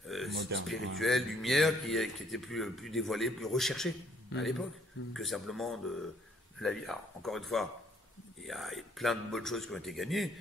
Moderne, spirituel, lumière, qui était plus dévoilé, plus recherché à l'époque que simplement de la vie? Alors, encore une fois, il y a plein de bonnes choses qui ont été gagnées,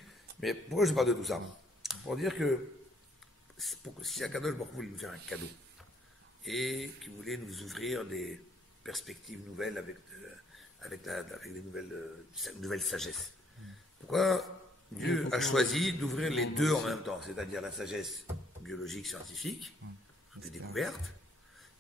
mais pourquoi je parle de tout ça? Pour dire que si Akadosh Baruch Hu voulait nous faire un cadeau et qui voulait nous ouvrir des perspectives nouvelles avec des nouvelles sagesses. Pourquoi Dieu a choisi d'ouvrir les deux en même temps, c'est-à-dire la sagesse biologique, scientifique, des découvertes,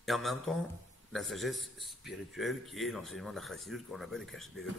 et en même temps la sagesse spirituelle qui est l'enseignement de la chassidut qu'on appelle le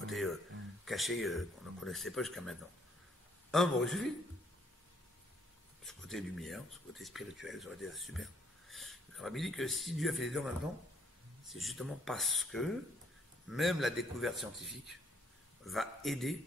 côté caché qu'on ne connaissait pas jusqu'à maintenant. Un m'aurait suffi. Ce côté lumière, ce côté spirituel, ça aurait été super. Le Rabbi dit que si Dieu a fait les deux en même temps, c'est justement parce que même la découverte scientifique va aider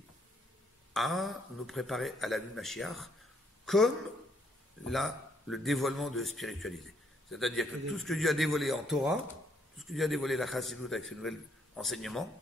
à nous préparer à la vie de Mashiach comme le dévoilement de spiritualité. C'est-à-dire que tout ce que Dieu a dévoilé en Torah, tout ce que Dieu a dévoilé la Chassidut avec ses nouveaux enseignements,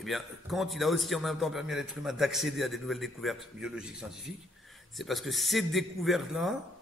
eh bien, quand il a aussi en même temps permis à l'être humain d'accéder à des nouvelles découvertes biologiques scientifiques, c'est parce que ces découvertes-là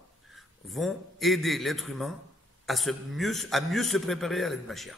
vont aider l'être humain à mieux se préparer à la vie de Mashiach.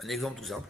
Un exemple tout simple.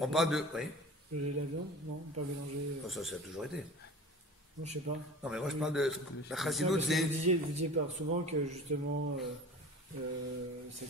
On parle de... Oui, Le lait et la viande? Non, pas mélanger. ça a toujours été. Non, je sais pas. Non, mais moi je parle de... La Non, Chassidut, parce que c'est... vous disiez souvent que justement, cette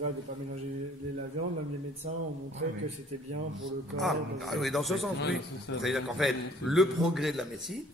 vague de ne pas mélanger le lait et la viande, même les médecins ont montré que c'était bien pour le corps. Ah oui, dans ce sens, oui. Ouais, c'est ça. C'est-à-dire qu'en fait, le progrès de la médecine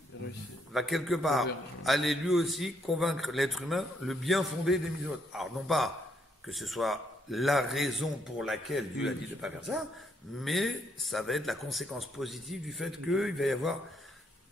va quelque part aller lui aussi convaincre l'être humain le bien fondé des mitzvot. Alors non pas que ce soit la raison pour laquelle Dieu a dit de ne pas faire ça, mais ça va être la conséquence positive du fait qu'il va y avoir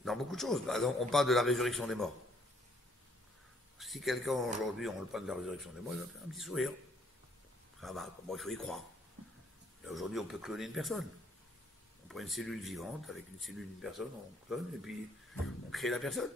dans beaucoup de choses. Par exemple, on parle de la résurrection des morts. Si quelqu'un aujourd'hui, on parle de la résurrection des morts, il va faire un petit sourire. Ça va, bon, il faut y croire. Et aujourd'hui, on peut cloner une personne. On prend une cellule vivante avec une cellule d'une personne, on clone et puis on crée la personne.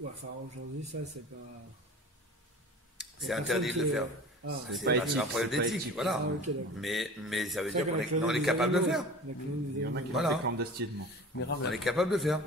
Ouais, enfin, aujourd'hui, ça, c'est pas. C'est interdit de le faire. Ah, C'est pas C'est éthique, un problème c'est pas d'éthique, éthique. voilà. Ah, ok, d'accord. Mais ça veut C'est dire vrai qu'on qu'on a est cloné capable de le des faire. animaux. On a cloné des Il y en a animaux. qui Voilà. le fait clandestinement. Mais On Rav, est capable de le faire.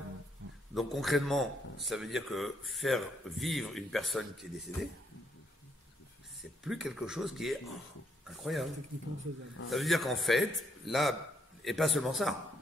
Donc concrètement, ça veut dire que faire vivre une personne qui est décédée, c'est plus quelque chose qui est incroyable. Techniquement faisable. Ça veut dire qu'en fait, là, et pas seulement ça,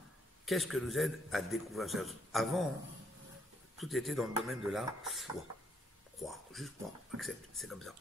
qu'est-ce que nous aide à découvrir ça? Avant, tout était dans le domaine de la foi. Croire, juste croire, accepte, c'est comme ça.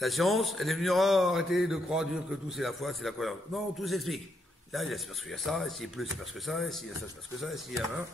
La science, elle est venue, arrêter de croire, dire que tout c'est la foi, c'est la croyance. Non, tout s'explique. Là, c'est parce qu'il y a ça, et s'il pleut, c'est parce que ça, et s'il y a ça, c'est parce que ça, et s'il y a un.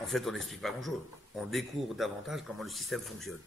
En fait, on n'explique pas grand-chose. On découvre davantage comment le système fonctionne.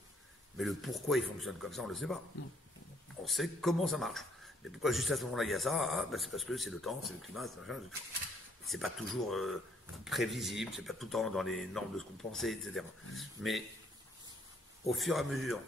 Mais le pourquoi il fonctionne comme ça, on ne le sait pas. On sait comment ça marche. Mais pourquoi juste à ce moment-là il y a ça? C'est parce que c'est le temps, c'est le climat, c'est machin. C'est pas toujours prévisible, c'est pas tout le temps dans les normes de ce qu'on pensait, etc. Mais au fur et à mesure,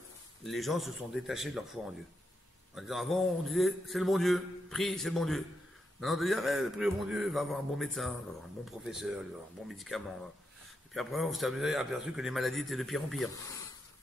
les gens se sont détachés de leur foi en Dieu. En disant, avant, on disait, c'est le bon Dieu, prie, c'est le bon Dieu. Maintenant, on dit, prie au bon Dieu, va avoir un bon médecin, va avoir un bon professeur, va avoir un bon médicament. Et puis après, on s'est aperçu que les maladies étaient de pire en pire.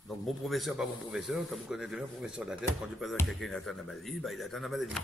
Donc, bon professeur, pas bon professeur, quand vous connaissez le meilleur professeur de la Terre, quand tu passes à quelqu'un qui atteint la maladie, il atteint la maladie.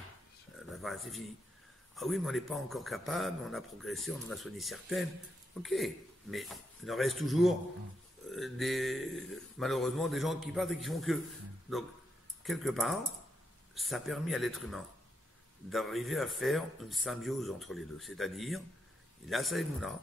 C'est fini. Ah oui, mais on n'est pas encore capable, on a progressé, on en a soigné certaines. Ok, mais il en reste toujours malheureusement des gens qui partent et qui font que. Donc, quelque part, ça a permis à l'être humain d'arriver à faire une symbiose entre les deux. C'est-à-dire, il a sa émouna,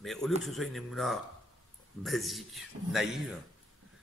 Mais au lieu que ce soit une émouna basique, naïve,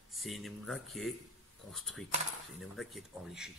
c'est une émouna qui est construite, c'est une émouna qui est enrichie.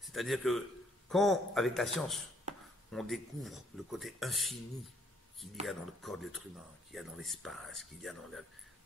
C'est-à-dire que quand, avec la science, on découvre le côté infini qu'il y a dans le corps de l'être humain, qu'il y a dans l'espace, qu'il y a dans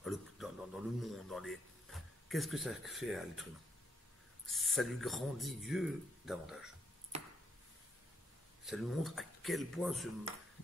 le monde, qu'est-ce que ça fait à l'être humain? Ça lui grandit Dieu davantage. Ça lui montre à quel point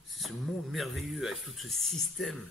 ce monde merveilleux, avec tout ce système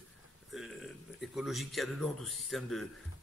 écologique qu'il y a dedans, tout ce système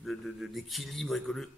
d'équilibre écologique,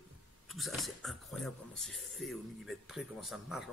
tout ça, c'est incroyable comment c'est fait au millimètre près, comment ça marche.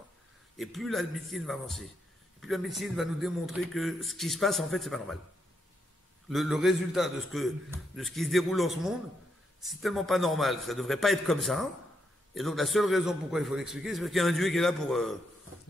Et plus la médecine va avancer, plus la médecine va nous démontrer que ce qui se passe, en fait, c'est pas normal. Le résultat de ce qui se déroule dans ce monde, c'est tellement pas normal, ça devrait pas être comme ça. Et donc la seule raison pourquoi il faut l'expliquer, c'est parce qu'il y a un Dieu qui est là pour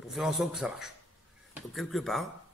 faire en sorte que ça marche. Donc quelque part,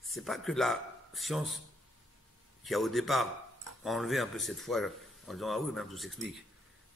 c'est pas que la science qui a au départ enlevé un peu cette foi en disant ah oui, même tout s'explique.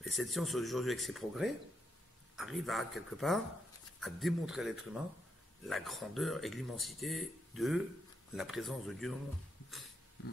Mais cette science aujourd'hui avec ses progrès arrive à quelque part à démontrer à l'être humain la grandeur et l'immensité de la présence de Dieu dans le monde.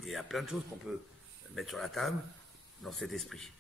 Et il y a plein de choses qu'on peut mettre sur la table dans cet esprit.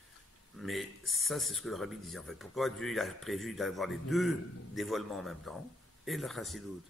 Mais ça, c'est ce que le rabbi disait en fait. Pourquoi Dieu il a prévu d'avoir les deux dévoilements en même temps, et de la chassidoute,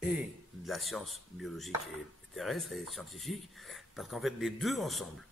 et de la science biologique et terrestre et scientifique, parce qu'en fait, les deux ensemble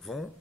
vont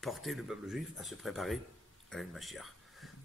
porter le peuple juif à se préparer à une Mashiach.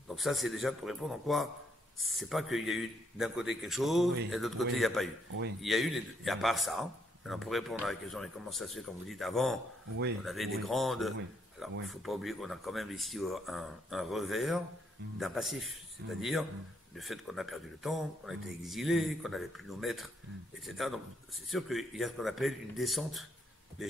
Donc ça, c'est déjà pour répondre en quoi c'est pas qu'il y a eu d'un côté quelque chose, et de l'autre côté, il n'y a pas eu. Il y a eu les deux. Et à part ça, maintenant, pour répondre à la question, mais comment ça se fait, quand vous dites avant, on avait des grandes... Alors, il ne faut pas oublier qu'on a quand même ici un revers d'un passif, c'est-à-dire le fait qu'on a perdu le temps, qu'on a été exilé, qu'on n'avait plus nos maîtres, etc. Donc, c'est sûr qu'il y a ce qu'on appelle une descente des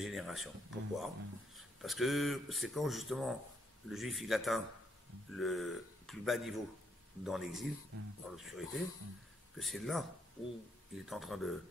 générations. Pourquoi? Parce que c'est quand, justement, le juif, il atteint le plus bas niveau dans l'exil, dans l'obscurité, que c'est là où il est en train de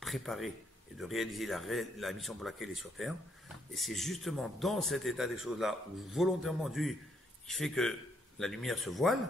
préparer et de réaliser la mission pour laquelle il est sur Terre. Et c'est justement dans cet état des choses-là où volontairement Dieu il fait que la lumière se voile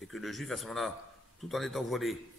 et que le juif à ce moment-là, tout en étant voilé,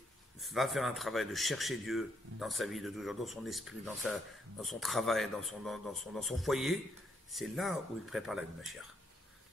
va faire un travail de chercher Dieu dans sa vie de toujours, dans son esprit, dans son travail, dans son foyer. C'est là où il prépare la Mashiach.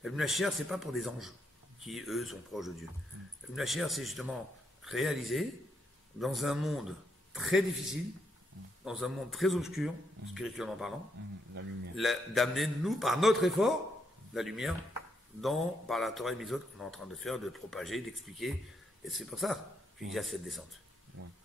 La Mashiach, c'est pas pour des anges qui, eux, sont proches de Dieu. La Mashiach, c'est justement réaliser dans un monde très difficile, dans un monde très obscur, spirituellement parlant, d'amener, nous, par notre effort, la lumière, par la Torah et Mitzvot qu'on est en train de faire, de propager, d'expliquer. Et c'est pour ça qu'il y a cette descente.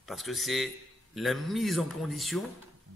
Parce que c'est la mise en condition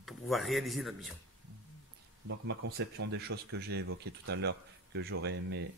pour pouvoir réaliser notre mission. Donc ma conception des choses que j'ai évoquées tout à l'heure, que j'aurais aimé,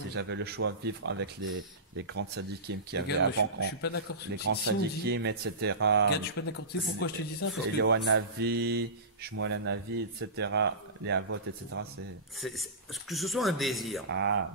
si j'avais le choix de vivre avec les grands sadikim qui avaient avant, je suis pas d'accord. les grands sadikim, etc. Regarde, je suis pas d'accord. Tu sais pourquoi je te dis ça? Parce Eliyahu Hanavi, Shmuel Hanavi, etc. Les Avot, etc. Que ce soit un désir,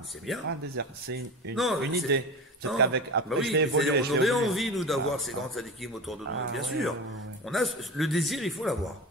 c'est bien. Un désir, c'est une idée. Non, qu'avec, après, on aurait envie, nous, d'avoir ces grands sadikim autour de nous, bien sûr. On a le désir, il faut l'avoir.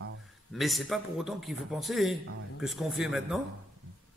Mais c'est pas pour autant qu'il faut penser que ce qu'on fait maintenant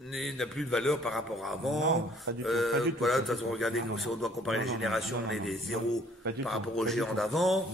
n'a plus de valeur par rapport à avant. Non, pas du tout, voilà, de toute façon, regardez, si on doit comparer les générations, on est des zéros par rapport aux géants d'avant.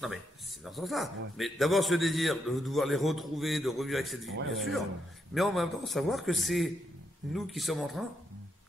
Non, mais c'est dans ce sens-là. Mais d'avoir ce désir de devoir les retrouver, de revivre avec cette vie, bien sûr. Mais en même temps, savoir que c'est nous qui sommes en train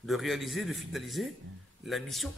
de réaliser, de finaliser la mission.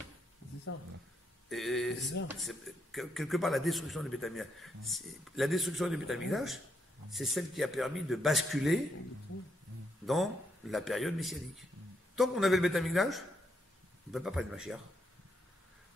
C'est ça. Et c'est quelque part la destruction du Beth Amikdash. La destruction du Beth Amikdash, c'est celle qui a permis de basculer dans la période messianique. Tant qu'on avait le Beth Amikdash, on ne peut pas parler de Mashiach.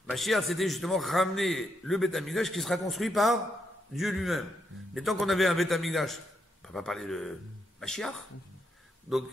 Mashiach, c'était justement ramener le Beth Amikdash qui sera construit par Dieu lui-même. Mais tant qu'on avait un Beth Amikdash, on ne peut pas parler de Mashiach. Donc,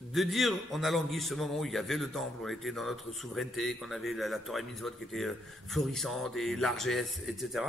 de dire, en allant guider ce moment où il y avait le temple, on était dans notre souveraineté, qu'on avait la Torah et Mitzvot qui était florissante et largesse, etc.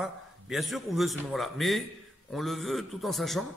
Bien sûr qu'on veut ce moment-là, mais on le veut tout en sachant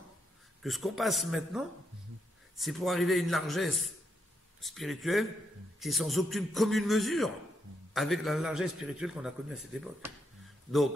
que ce qu'on passe maintenant, c'est pour arriver à une largesse spirituelle qui est sans aucune commune mesure avec la largesse spirituelle qu'on a connue à cette époque. Donc,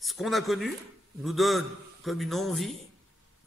ce qu'on a connu nous donne comme une envie,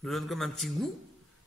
nous donne comme un petit goût,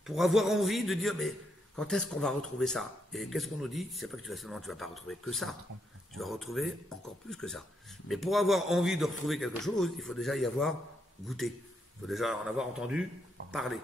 pour avoir envie de dire, mais quand est-ce qu'on va retrouver ça? Et qu'est-ce qu'on nous dit? C'est pas que tu vas pas retrouver que ça. Tu vas retrouver encore plus que ça. Mais pour avoir envie de retrouver quelque chose, il faut déjà y avoir goûté. Il faut déjà en avoir entendu parler.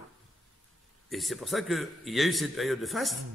Et c'est pour ça qu'il y a eu cette période de faste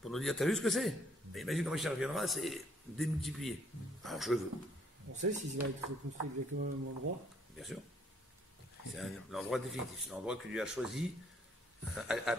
pour nous dire, t'as vu ce que c'est? Mais imagine quand Mashiach reviendra, c'est démultiplié. Alors je veux. On sait s'il va être reconstruit exactement au même endroit. Bien sûr. C'est l'endroit définitif, c'est l'endroit que Dieu a choisi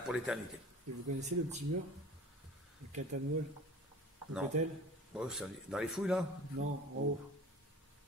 pour l'éternité. Et vous connaissez le petit mur? Le Katanwol? Le Non. Kotel? Bon, c'est dans les fouilles là? Non, en haut.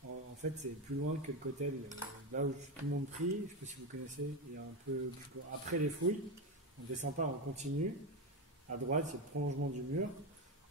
En fait, c'est plus loin que le Kotel. Là où tout le monde prie, je ne sais pas si vous connaissez, il y a un peu après les fouilles, on ne descend pas, on continue. À droite, c'est le prolongement du mur.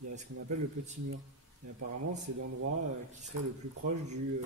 Il y a ce qu'on appelle le petit mur. Et apparemment, c'est l'endroit qui serait le plus proche du.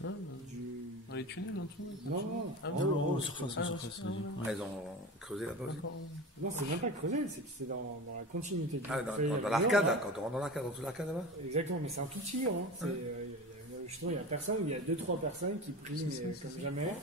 Dans les tunnels en dessous? Non. Ah, Non, surface. Ils ont creusé là-bas aussi. Non, c'est même pas creusé, c'est dans la continuité du Ah, dans mur, l'arcade, là. quand on rentre dans l'arcade, en dessous de l'arcade là-bas? Exactement, mais c'est un tout petit mur. Hein. Justement, il y a personne, il y a 2-3 personnes qui prient mais comme jamais.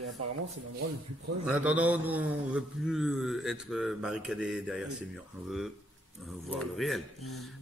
Et apparemment, c'est l'endroit le plus proche. En attendant, nous, on ne veut plus être barricadés derrière ces murs. On veut voir le réel.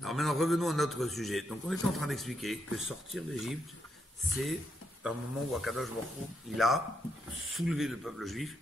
Alors maintenant, revenons à notre sujet. Donc, on était en train d'expliquer que sortir d'Égypte, c'est un moment où Akadosh Baruch Hu, il a soulevé le peuple juif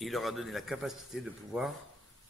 et il leur a donné la capacité de pouvoir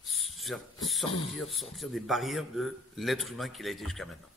faire sortir des barrières de l'être humain qu'il a été jusqu'à maintenant.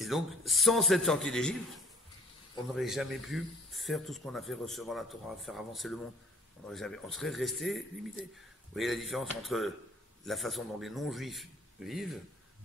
Et donc, sans cette sortie d'Égypte, on n'aurait jamais pu faire tout ce qu'on a fait, recevoir la Torah, faire avancer le monde. On serait resté limité. Vous voyez la différence entre la façon dont les non-juifs vivent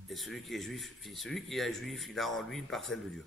et celui qui est juif vit. Celui qui est juif, il a en lui une parcelle de Dieu.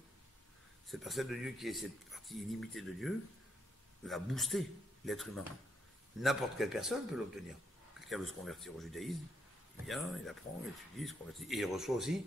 Cette parcelle de Dieu qui est cette partie illimitée de Dieu va booster l'être humain. N'importe quelle personne peut l'obtenir. Quelqu'un veut se convertir au judaïsme, il vient, il apprend, il étudie, il se convertit, et il reçoit aussi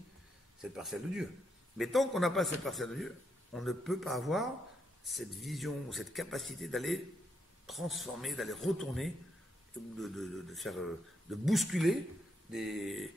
cette parcelle de Dieu. Mais tant qu'on n'a pas cette parcelle de Dieu, on ne peut pas avoir cette vision, cette capacité d'aller transformer, d'aller retourner, de bousculer des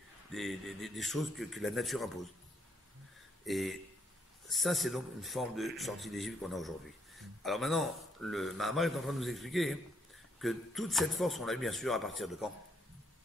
choses que la nature impose. Et ça, c'est donc une forme de sortie d'Égypte qu'on a aujourd'hui. Alors maintenant, le Mahamar est en train de nous expliquer que toute cette force, on l'a eu bien sûr à partir de quand?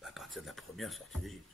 À partir de la première sortie d'Égypte.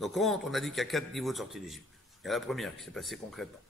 Donc quand on a dit qu'il y a 4 niveaux de sortie d'Égypte, il y a la première qui s'est passée concrètement.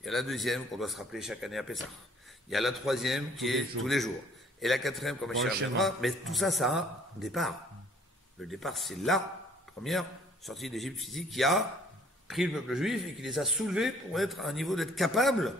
Il y a la deuxième qu'on doit se rappeler chaque année à Pessah. Il y a la troisième qui est tous les jours. Et la quatrième, comme Mashiach reviendra. Mais tout ça, ça a un départ. Le départ, c'est la première sortie d'Égypte physique qui a pris le peuple juif et qui les a soulevés pour être à un niveau d'être capable,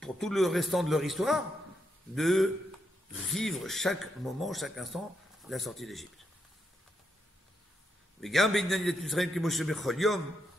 pour tout le restant de leur histoire, de vivre chaque moment, chaque instant, la sortie d'Égypte. Et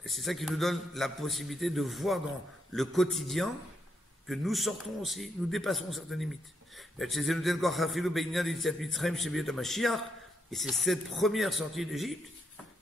c'est ça qui nous donne la possibilité de voir dans le quotidien que nous sortons aussi, nous dépassons certaines limites. Et c'est cette première sortie d'Égypte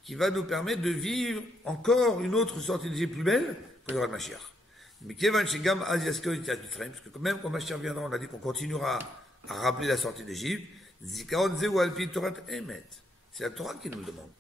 qui va nous permettre de vivre encore une autre sortie d'Égypte plus belle quand il y aura le Mashiach. Mais parce que quand même quand Mashiach viendra, on a dit qu'on continuera à rappeler la sortie d'Égypte. C'est la Torah qui nous le demande.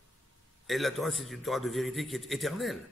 Et la Torah, c'est une Torah de vérité qui est éternelle.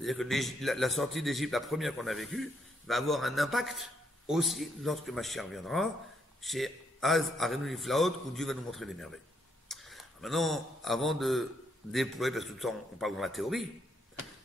C'est-à-dire que la sortie d'Égypte, la première qu'on a vécue, va avoir un impact aussi lorsque Mashiach viendra, chez Az Arenu Niflaot, où Dieu va nous montrer les merveilles. Maintenant, avant de déployer, parce que tout le temps on parle dans la théorie,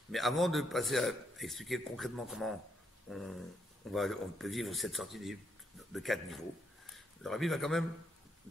mais avant de passer à expliquer concrètement comment on peut vivre cette sortie d'Égypte de 4 niveaux, le Rabbi va quand même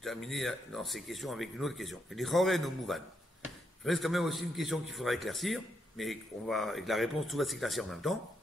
terminer dans ces questions avec une autre question. Il dit Choré no Mouvan. Il reste quand même aussi une question qu'il faudra éclaircir, mais avec la réponse, tout va s'éclaircir en même temps.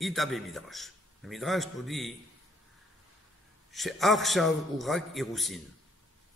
Itabe Midrash. Le Midrash nous dit chez Arshav Urak Irusin,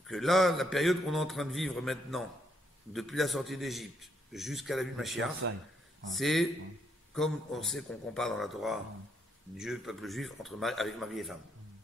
que là, la période qu'on est en train de vivre maintenant, depuis la sortie d'Égypte jusqu'à la vie de Mashiach, c'est comme on sait qu'on compare dans la Torah Dieu, peuple juif, avec mari et femme.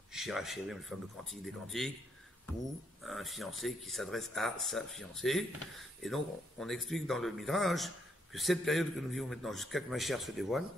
Shira Shirim, le fameux cantique des cantiques, ou un fiancé qui s'adresse à sa fiancée. Et donc, on explique dans le Midrash que cette période que nous vivons maintenant, jusqu'à que Mashiach se dévoile,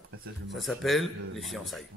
ça s'appelle les fiançailles.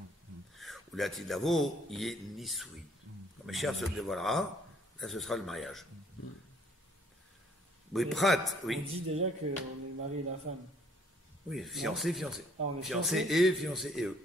Ou la Tidavo, il est Nisui. Quand Mashiach se dévoilera, là, ce sera le mariage. Oui, Prat, oui. On dit déjà qu'on est le mari et la femme. Oui, fiancé. Ah, on est Fiancé et eux.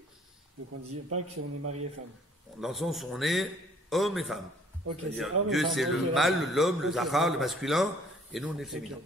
Donc on ne dit pas qu'on est mari et femme. Dans le sens où on est homme et femme. Okay, C'est-à-dire, Dieu, c'est le mâle, l'homme, le zachar, le masculin, et nous, on est féminin.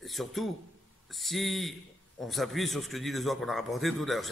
Et surtout, si on s'appuie sur ce que dit le Zohar qu'on a rapporté tout à l'heure.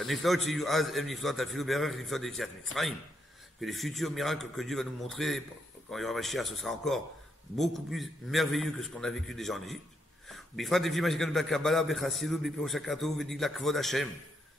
Que les futurs miracles que Dieu va nous montrer quand il y aura Mashiach, ce sera encore beaucoup plus merveilleux que ce qu'on a vécu déjà en Égypte.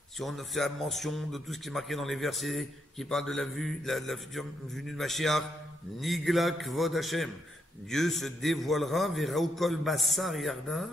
Si on fait mention de tout ce qui est marqué dans les versets qui parlent de la future venue de Mashiach, Nigla Kvod Hashem, Dieu se dévoilera, Veraukol Bassar Yarda,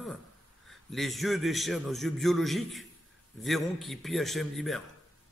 les yeux des chairs, nos yeux biologiques, verront qui pi Hashem Diber.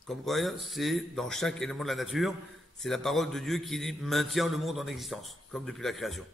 Comme quoi, c'est dans chaque élément de la nature, c'est la parole de Dieu qui maintient le monde en existence, comme depuis la création.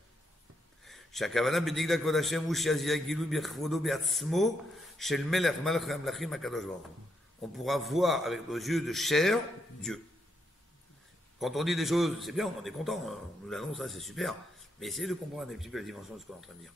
Shakavana Benigla Kvod Hashem, Ushazia Gilu Birchvodo Beatzmo, Shel Melech Malach Amlachim Akadosh Baruch. On pourra voir avec nos yeux de chair Dieu. Quand on dit des choses, c'est bien, on est content, on nous l'annonce, ça c'est super, mais essayez de comprendre un petit peu la dimension de ce qu'on est en train de dire.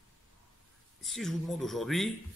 Si je vous demande aujourd'hui,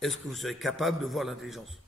est-ce que vous serez capable de voir l'intelligence?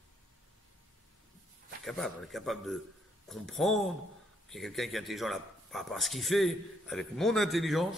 Capable, on est capable de comprendre qu'il y a quelqu'un qui est intelligent là, par rapport à ce qu'il fait, avec mon intelligence,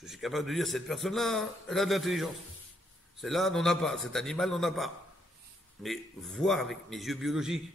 je suis capable de dire cette personne-là, elle a de l'intelligence. Celle-là n'en a pas, cet animal n'en a pas. Mais voir avec mes yeux biologiques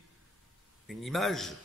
une image,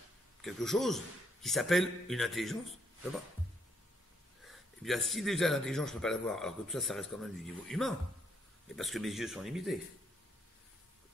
quelque chose qui s'appelle une intelligence, je ne peux pas. Eh bien, si déjà l'intelligence, je ne peux pas la voir, alors que tout ça, ça reste quand même du niveau humain, mais parce que mes yeux sont limités,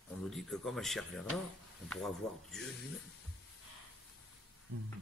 on nous dit que quand Mashiach viendra, on pourra voir Dieu lui-même.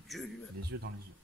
Dieu lui-même. Les yeux dans les yeux.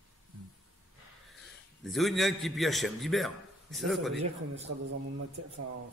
Les yeux qui pient Hachem d'Iber. Ça veut dire qu'on sera dans un monde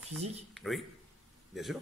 physique? Oui, bien sûr.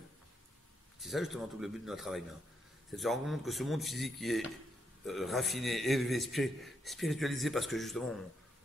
C'est ça justement tout le but de notre travail. C'est de se rendre compte que ce monde physique qui est raffiné, élevé, spiritualisé, parce que justement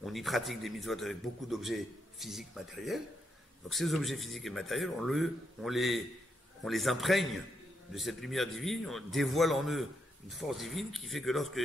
on y pratique des mitzvot avec beaucoup d'objets physiques matériels. Donc ces objets physiques et matériels, on les imprègne de cette lumière divine, on dévoile en eux une force divine qui fait que lorsque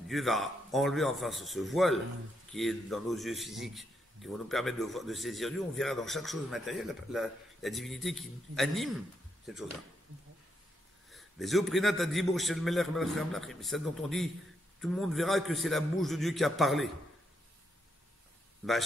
Dieu va enlever enfin ce voile qui est dans nos yeux physiques, qui vont nous permettre de saisir Dieu, on verra dans chaque chose matérielle la divinité qui anime cette chose-là. Mais c'est ça dont on dit, tout le monde verra que c'est la bouche de Dieu qui a parlé. Quand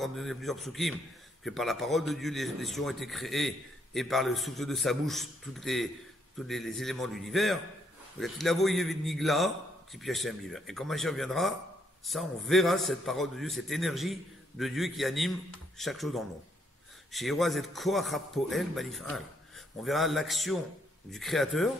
on donne plusieurs psukim, que par la parole de Dieu les cieux ont été créés, et par le souffle de sa bouche tous les éléments de l'univers, et quand Mashiach viendra, ça on verra cette parole de Dieu, cette énergie de Dieu qui anime chaque chose dans le monde. On verra l'action du Créateur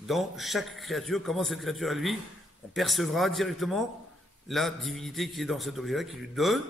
dans chaque créature, comment cette créature à lui, on percevra directement la divinité qui est dans cet objet-là, qui lui donne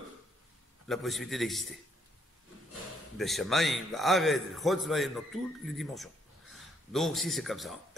la possibilité d'exister. Dans toutes les dimensions. Donc si c'est comme ça,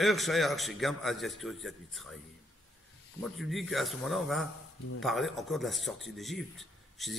comment tu dis qu'à ce moment-là on va parler encore de la sortie d'Égypte? Qu'il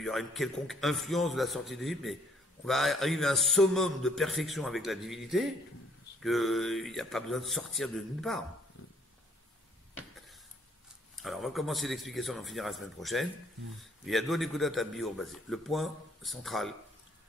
y aura une quelconque influence de la sortie d'Égypte, mais on va arriver à un summum de perfection avec la divinité, qu'il n'y a pas besoin de sortir de nulle part. Alors on va commencer l'explication, on finira la semaine prochaine. Le point central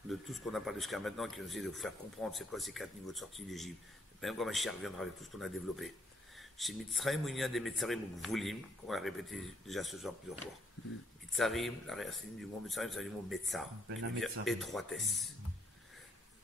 de tout ce qu'on a parlé jusqu'à maintenant, qui nous essaie de vous faire comprendre c'est quoi ces 4 niveaux de sortie d'Égypte, même quand Mashiach reviendra avec tout ce qu'on a développé. Chez Mitzrayim, il y a des Metzarim ou Gvulim, qu'on a répété déjà ce soir plusieurs fois. Mitzarim, la racine du mot Mitzarim, c'est du mot Metzar, qui veut dire étroitesse,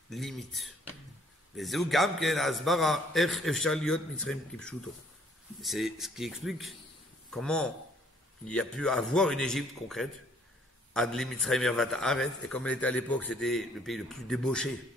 limite. C'est ce qui explique comment il y a pu avoir une Égypte concrète, et comme elle était à l'époque, c'était le pays le plus débauché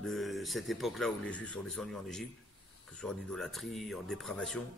de cette époque-là où les Juifs sont descendus en Égypte, que ce soit en idolâtrie, en dépravation.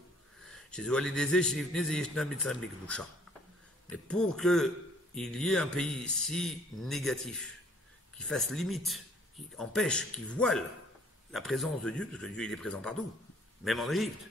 Mais pour qu'il y ait un pays si négatif, qui fasse limite, qui empêche, qui voile la présence de Dieu, parce que Dieu il est présent partout, même en Égypte.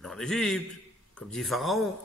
Mais en Égypte, comme dit Pharaon,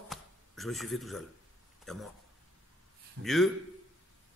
je me suis fait tout seul. Et à moi. Dieu,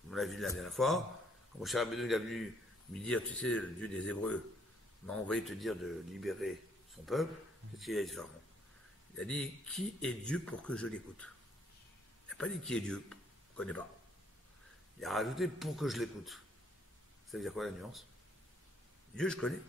on l'a vu la dernière fois, quand Moshe Rabbeinu il a venu lui dire, tu sais, le Dieu des Hébreux m'a envoyé te dire de libérer son peuple, qu'est-ce qu'il a dit Pharaon? Il a dit, qui est Dieu pour que je l'écoute? Il n'a pas dit qui est Dieu, je ne connais pas. Il a rajouté pour que je l'écoute. Ça veut dire quoi la nuance? Dieu, je connais.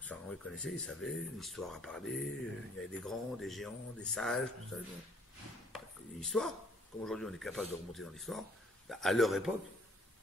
Pharaon, il connaissait, il savait, une histoire à parler, il y avait des grands, des géants, des sages, tout ça. Une histoire, comme aujourd'hui on est capable de remonter dans l'histoire, ben, à leur époque,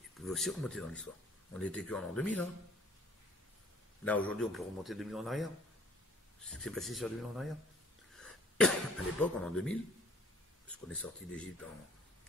ils pouvaient aussi remonter dans l'histoire. On n'était qu'en l'an 2000. Hein. Là, aujourd'hui, on peut remonter 2000 ans en arrière. C'est ce qui s'est passé sur 2000 ans en arrière. À l'époque, en l'an 2000, parce qu'on est sorti d'Égypte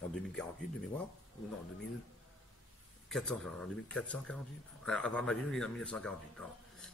en 2048 de mémoire, ou non, en 2448. Abraham Avinu, il est en 1948. Non.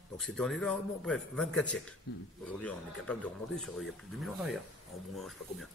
Donc c'était, on est là, bon, bref, 24 siècles. Aujourd'hui, on est capable de remonter sur, il y a plus de 2000 ans en arrière. Au moins, je ne sais pas combien.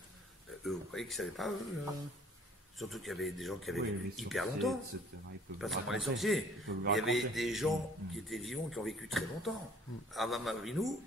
Eux, vous croyez qu'ils ne savaient pas, surtout qu'il y avait des gens qui avaient vécu hyper longtemps. Pas seulement les sorciers. Il y avait des gens qui étaient vivants, qui ont vécu très longtemps. Abraham Avinu,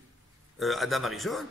Adam Arishon,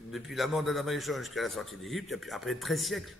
depuis la mort d'Adam Arishon jusqu'à la sortie d'Égypte, après 13 siècles.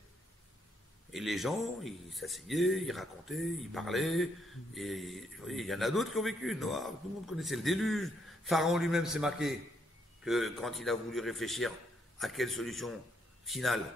Et les gens, ils s'asseyaient, ils racontaient, ils parlaient. Et il y en a d'autres qui ont vécu. Noah, tout le monde connaissait le déluge. Pharaon lui-même s'est marqué que quand il a voulu réfléchir à quelle solution finale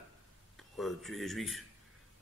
pour tuer les Juifs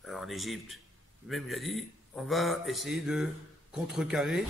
en Égypte, lui-même il a dit, on va essayer de contrecarrer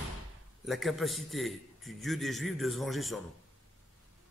la capacité du Dieu des Juifs de se venger sur nous.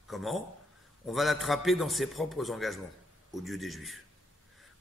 Comment ? On va l'attraper dans ses propres engagements au Dieu des Juifs.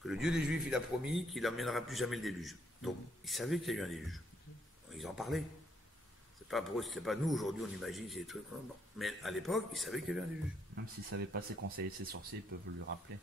Que le Dieu des Juifs, il a promis qu'il n'emmènera plus jamais le déluge. Donc, ils savaient qu'il y a eu un déluge. Ils en parlaient. C'est pas pour eux, c'était pas nous, aujourd'hui, on imagine ces trucs. Bon. Mais à l'époque, ils savaient qu'il y avait un déluge. Même s'ils ne savaient pas ses conseils, ses sorciers, ils peuvent lui rappeler. De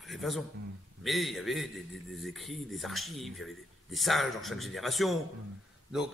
toutes les façons. Mais il y avait des écrits, des archives, il y avait des sages dans chaque génération. Donc,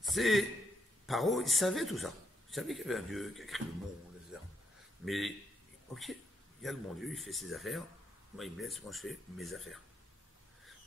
ces Paro, ils savaient tout ça. Ils savaient qu'il y avait un Dieu qui a créé le monde, etc. Mais, ok, il y a le bon Dieu, il fait ses affaires. Moi, il me laisse, moi, je fais mes affaires.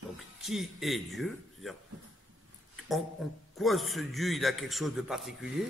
Donc, qui est Dieu ? C'est-à-dire, en quoi ce Dieu, il a quelque chose de particulier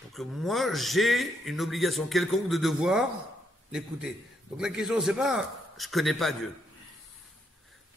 pour que moi, j'ai une obligation quelconque de devoir l'écouter. Donc, la question, c'est pas, je connais pas Dieu.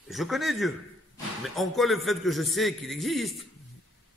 Je connais Dieu. Mais en quoi le fait que je sais qu'il existe,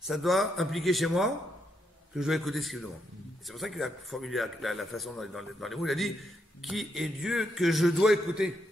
ça doit impliquer chez moi que je dois écouter ce qu'il me demande. C'est pour ça qu'il a formulé la façon dans les mots, il a dit, qui est Dieu que je dois écouter ?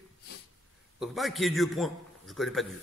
Donc pas qui est Dieu, point. Je ne connais pas Dieu.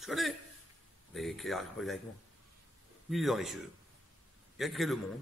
Je connais. Mais qu'il n'arrive pas avec moi. Lui, il est dans les cieux. Il a créé le monde.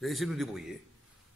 Il a essayé de nous débrouiller.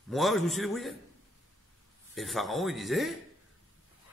Moi, je me suis débrouillé. Et Pharaon, il disait,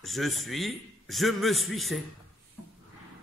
je me suis fait.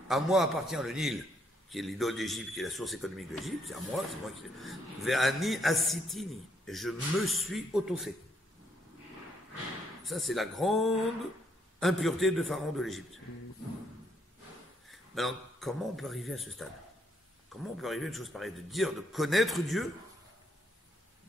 À moi appartient le Nil, qui est l'idole d'Égypte, qui est la source économique de l'Égypte. C'est moi qui... Ve'ani asitini. Je me suis auto-fait. Ça, c'est la grande impureté de Pharaon de l'Égypte. Maintenant, comment on peut arriver à ce stade ? Comment on peut arriver à une chose pareille ? De dire, de connaître Dieu,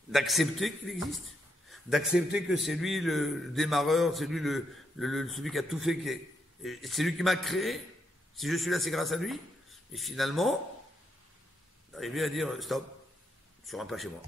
d'accepter qu'il existe, d'accepter que c'est lui le démarreur, c'est lui celui qui a tout fait, c'est lui qui m'a créé, si je suis là, c'est grâce à lui, et finalement, d'arriver à dire, stop, tu ne rentres pas chez moi.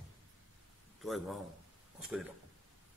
Toi et moi, on ne se connaît pas.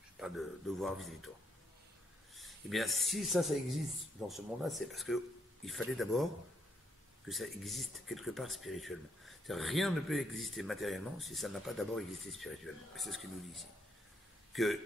Je n'ai pas de devoir vis-à-vis de toi. Eh bien, si ça existe dans ce monde-là, c'est parce qu'il fallait d'abord que ça existe quelque part spirituellement. C'est-à-dire, rien ne peut exister matériellement si ça n'a pas d'abord existé spirituellement. Et c'est ce qu'il nous dit ici. Que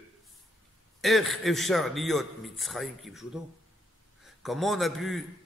comment on a pu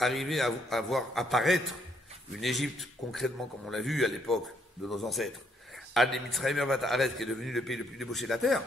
arriver à voir apparaître une Égypte concrètement, comme on l'a vu à l'époque de nos ancêtres, Ad Mitzrayim Aret, qui est devenu le pays le plus débauché de la terre,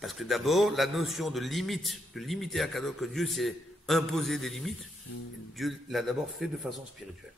parce que d'abord, la notion de limite, de limiter à Kadosh, que Dieu s'est imposé des limites, Dieu l'a d'abord fait de façon spirituelle.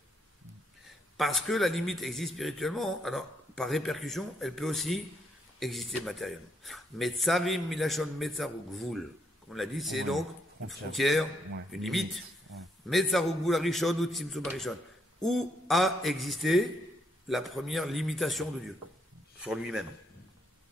Parce que la limite existe spirituellement, alors par répercussion, elle peut aussi exister matériellement. Metzarim milachon metzaruk gvul, comme on l'a dit, c'est donc une frontière, une limite. Metzaruk gvul arishon ou tzimtzum arishon, où a existé la première limitation de Dieu sur lui-même,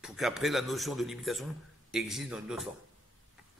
pour qu'après la notion de limitation existe dans une autre forme,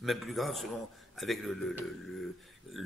même plus grave selon avec le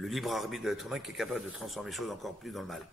libre arbitre de l'être humain qui est capable de transformer les choses encore plus dans le mal.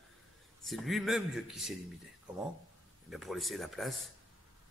C'est lui-même Dieu qui s'est limité. Comment ? Eh bien pour laisser la place,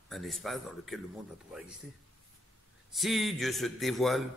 un espace dans lequel le monde va pouvoir exister. Si Dieu se dévoile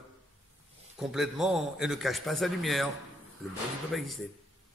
complètement et ne cache pas sa lumière, le monde ne peut pas exister.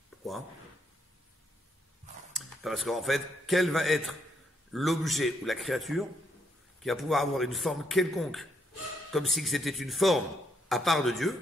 Pourquoi ? Parce qu'en fait, quel va être l'objet ou la créature qui va pouvoir avoir une forme quelconque, comme si c'était une forme à part de Dieu,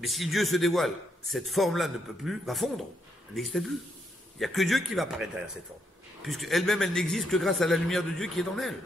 mais si Dieu se dévoile, cette forme-là ne peut plus, va fondre, elle n'existe plus. Il n'y a que Dieu qui va apparaître derrière cette forme, puisque elle-même, elle n'existe que grâce à la lumière de Dieu qui est en elle.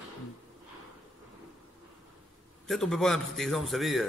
Peut-être on peut prendre un petit exemple, vous savez,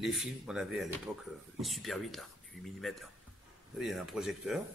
les films qu'on avait à l'époque, les Super 8, là, les 8 mm. Là. Vous savez, il y avait un projecteur,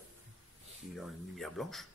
qui a une lumière blanche.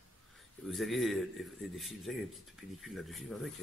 Et vous aviez des films, vous savez, des petites pellicules là, de films avec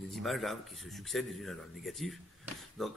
des images là, qui se succèdent les unes dans le négatif. Donc,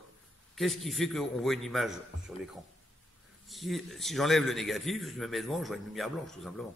qu'est-ce qui fait qu'on voit une image sur l'écran? Si j'enlève le négatif, je me mets devant, je vois une lumière blanche, tout simplement.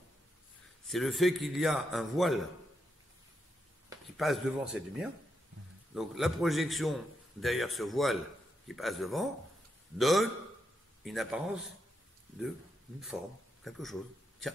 C'est le fait qu'il y a un voile qui passe devant cette lumière. Donc la projection derrière ce voile qui passe devant donne une apparence d'une forme, quelque chose. Tiens,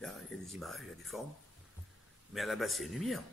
il y a des images, il y a des formes, mais à la base c'est une lumière.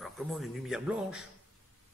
Alors comment une lumière blanche,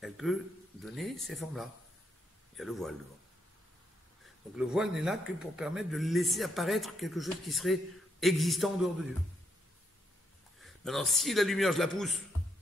elle peut donner ces formes-là? Il y a le voile devant. Donc le voile n'est là que pour permettre de laisser apparaître quelque chose qui serait existant en dehors de Dieu. Maintenant, si la lumière, je la pousse,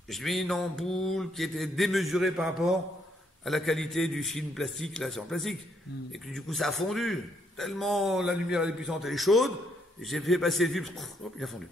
je mets une ampoule qui était démesurée par rapport à la qualité du film plastique, là c'est en plastique, et que du coup ça a fondu, tellement la lumière elle est puissante, elle est chaude, j'ai fait passer le film, hop, il a fondu.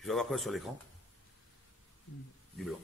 Je vais avoir quoi sur l'écran? Du blanc.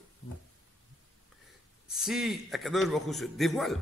Si Akadosh Baruch Hu se dévoile,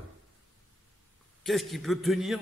qu'est-ce qui peut tenir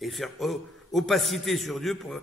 et faire opacité sur Dieu pour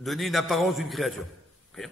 donner une apparence d'une créature? Rien.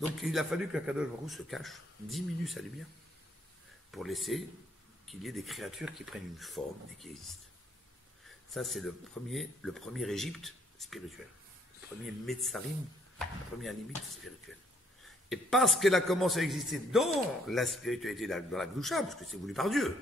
Donc il a fallu qu'Akadosh Baruch Hu se cache, diminue sa lumière, pour laisser qu'il y ait des créatures qui prennent une forme et qui existent. Ça, c'est le premier Égypte spirituel, le premier Metzarim, la première limite spirituelle. Et parce qu'elle a commencé à exister dans la spiritualité, dans la Gdusha, parce que c'est voulu par Dieu,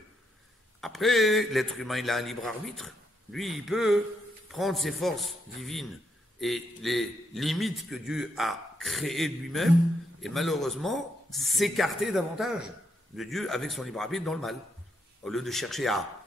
après, l'être humain, il a un libre arbitre. Lui, il peut prendre ses forces divines et les limites que Dieu a créées de lui-même, et malheureusement, s'écarter davantage de Dieu avec son libre arbitre dans le mal. Au lieu de chercher à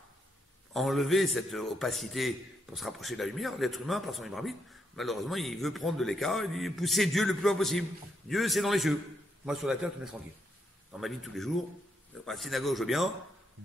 enlever cette opacité pour se rapprocher de la lumière, l'être humain, par son libre arbitre, malheureusement, il veut prendre de l'écart, il veut pousser Dieu le plus loin possible. Dieu, c'est dans les cieux. Moi, sur la terre, tu me laisses tranquille. Dans ma vie de tous les jours, à la synagogue, je veux bien,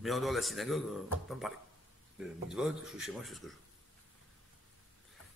mais en dehors de la synagogue, pas me parler. Mitzvot, je suis chez moi, je fais ce que je veux.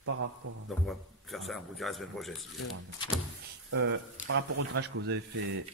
Par rapport, Donc on va faire ça, on vous dira la semaine prochaine. par rapport au drage que vous avez fait